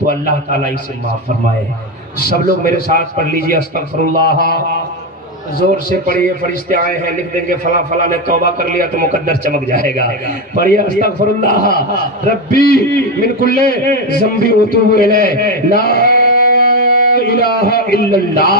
तो अल्लाह ताला इसे माफ फरमाए। सब लोग मेरे साथ पढ़ लीजिए, अस्तगफिरुल्लाह। जोर से पढ़िए, फरिश्ते आए हैं, लिख देंगे फला फला ने तौबा कर लिया तो मुकद्दर चमक जाएगा। पढ़िए, अस्तगफिरुल्लाह रब्बी मिन कुल्ले ज़ंबी व तूबू इलैह, ला इलाहा इल्लल्लाह,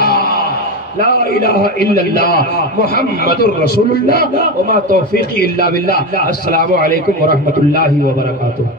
ला इलाहा इल्लल्लाह, मुहम्मदुर रसूलुल्लाह, व मा तौफीक़ी इल्ला बिल्लाह। अस्सलामु अलैकुम व रहमतुल्लाहि व बरकातुहू।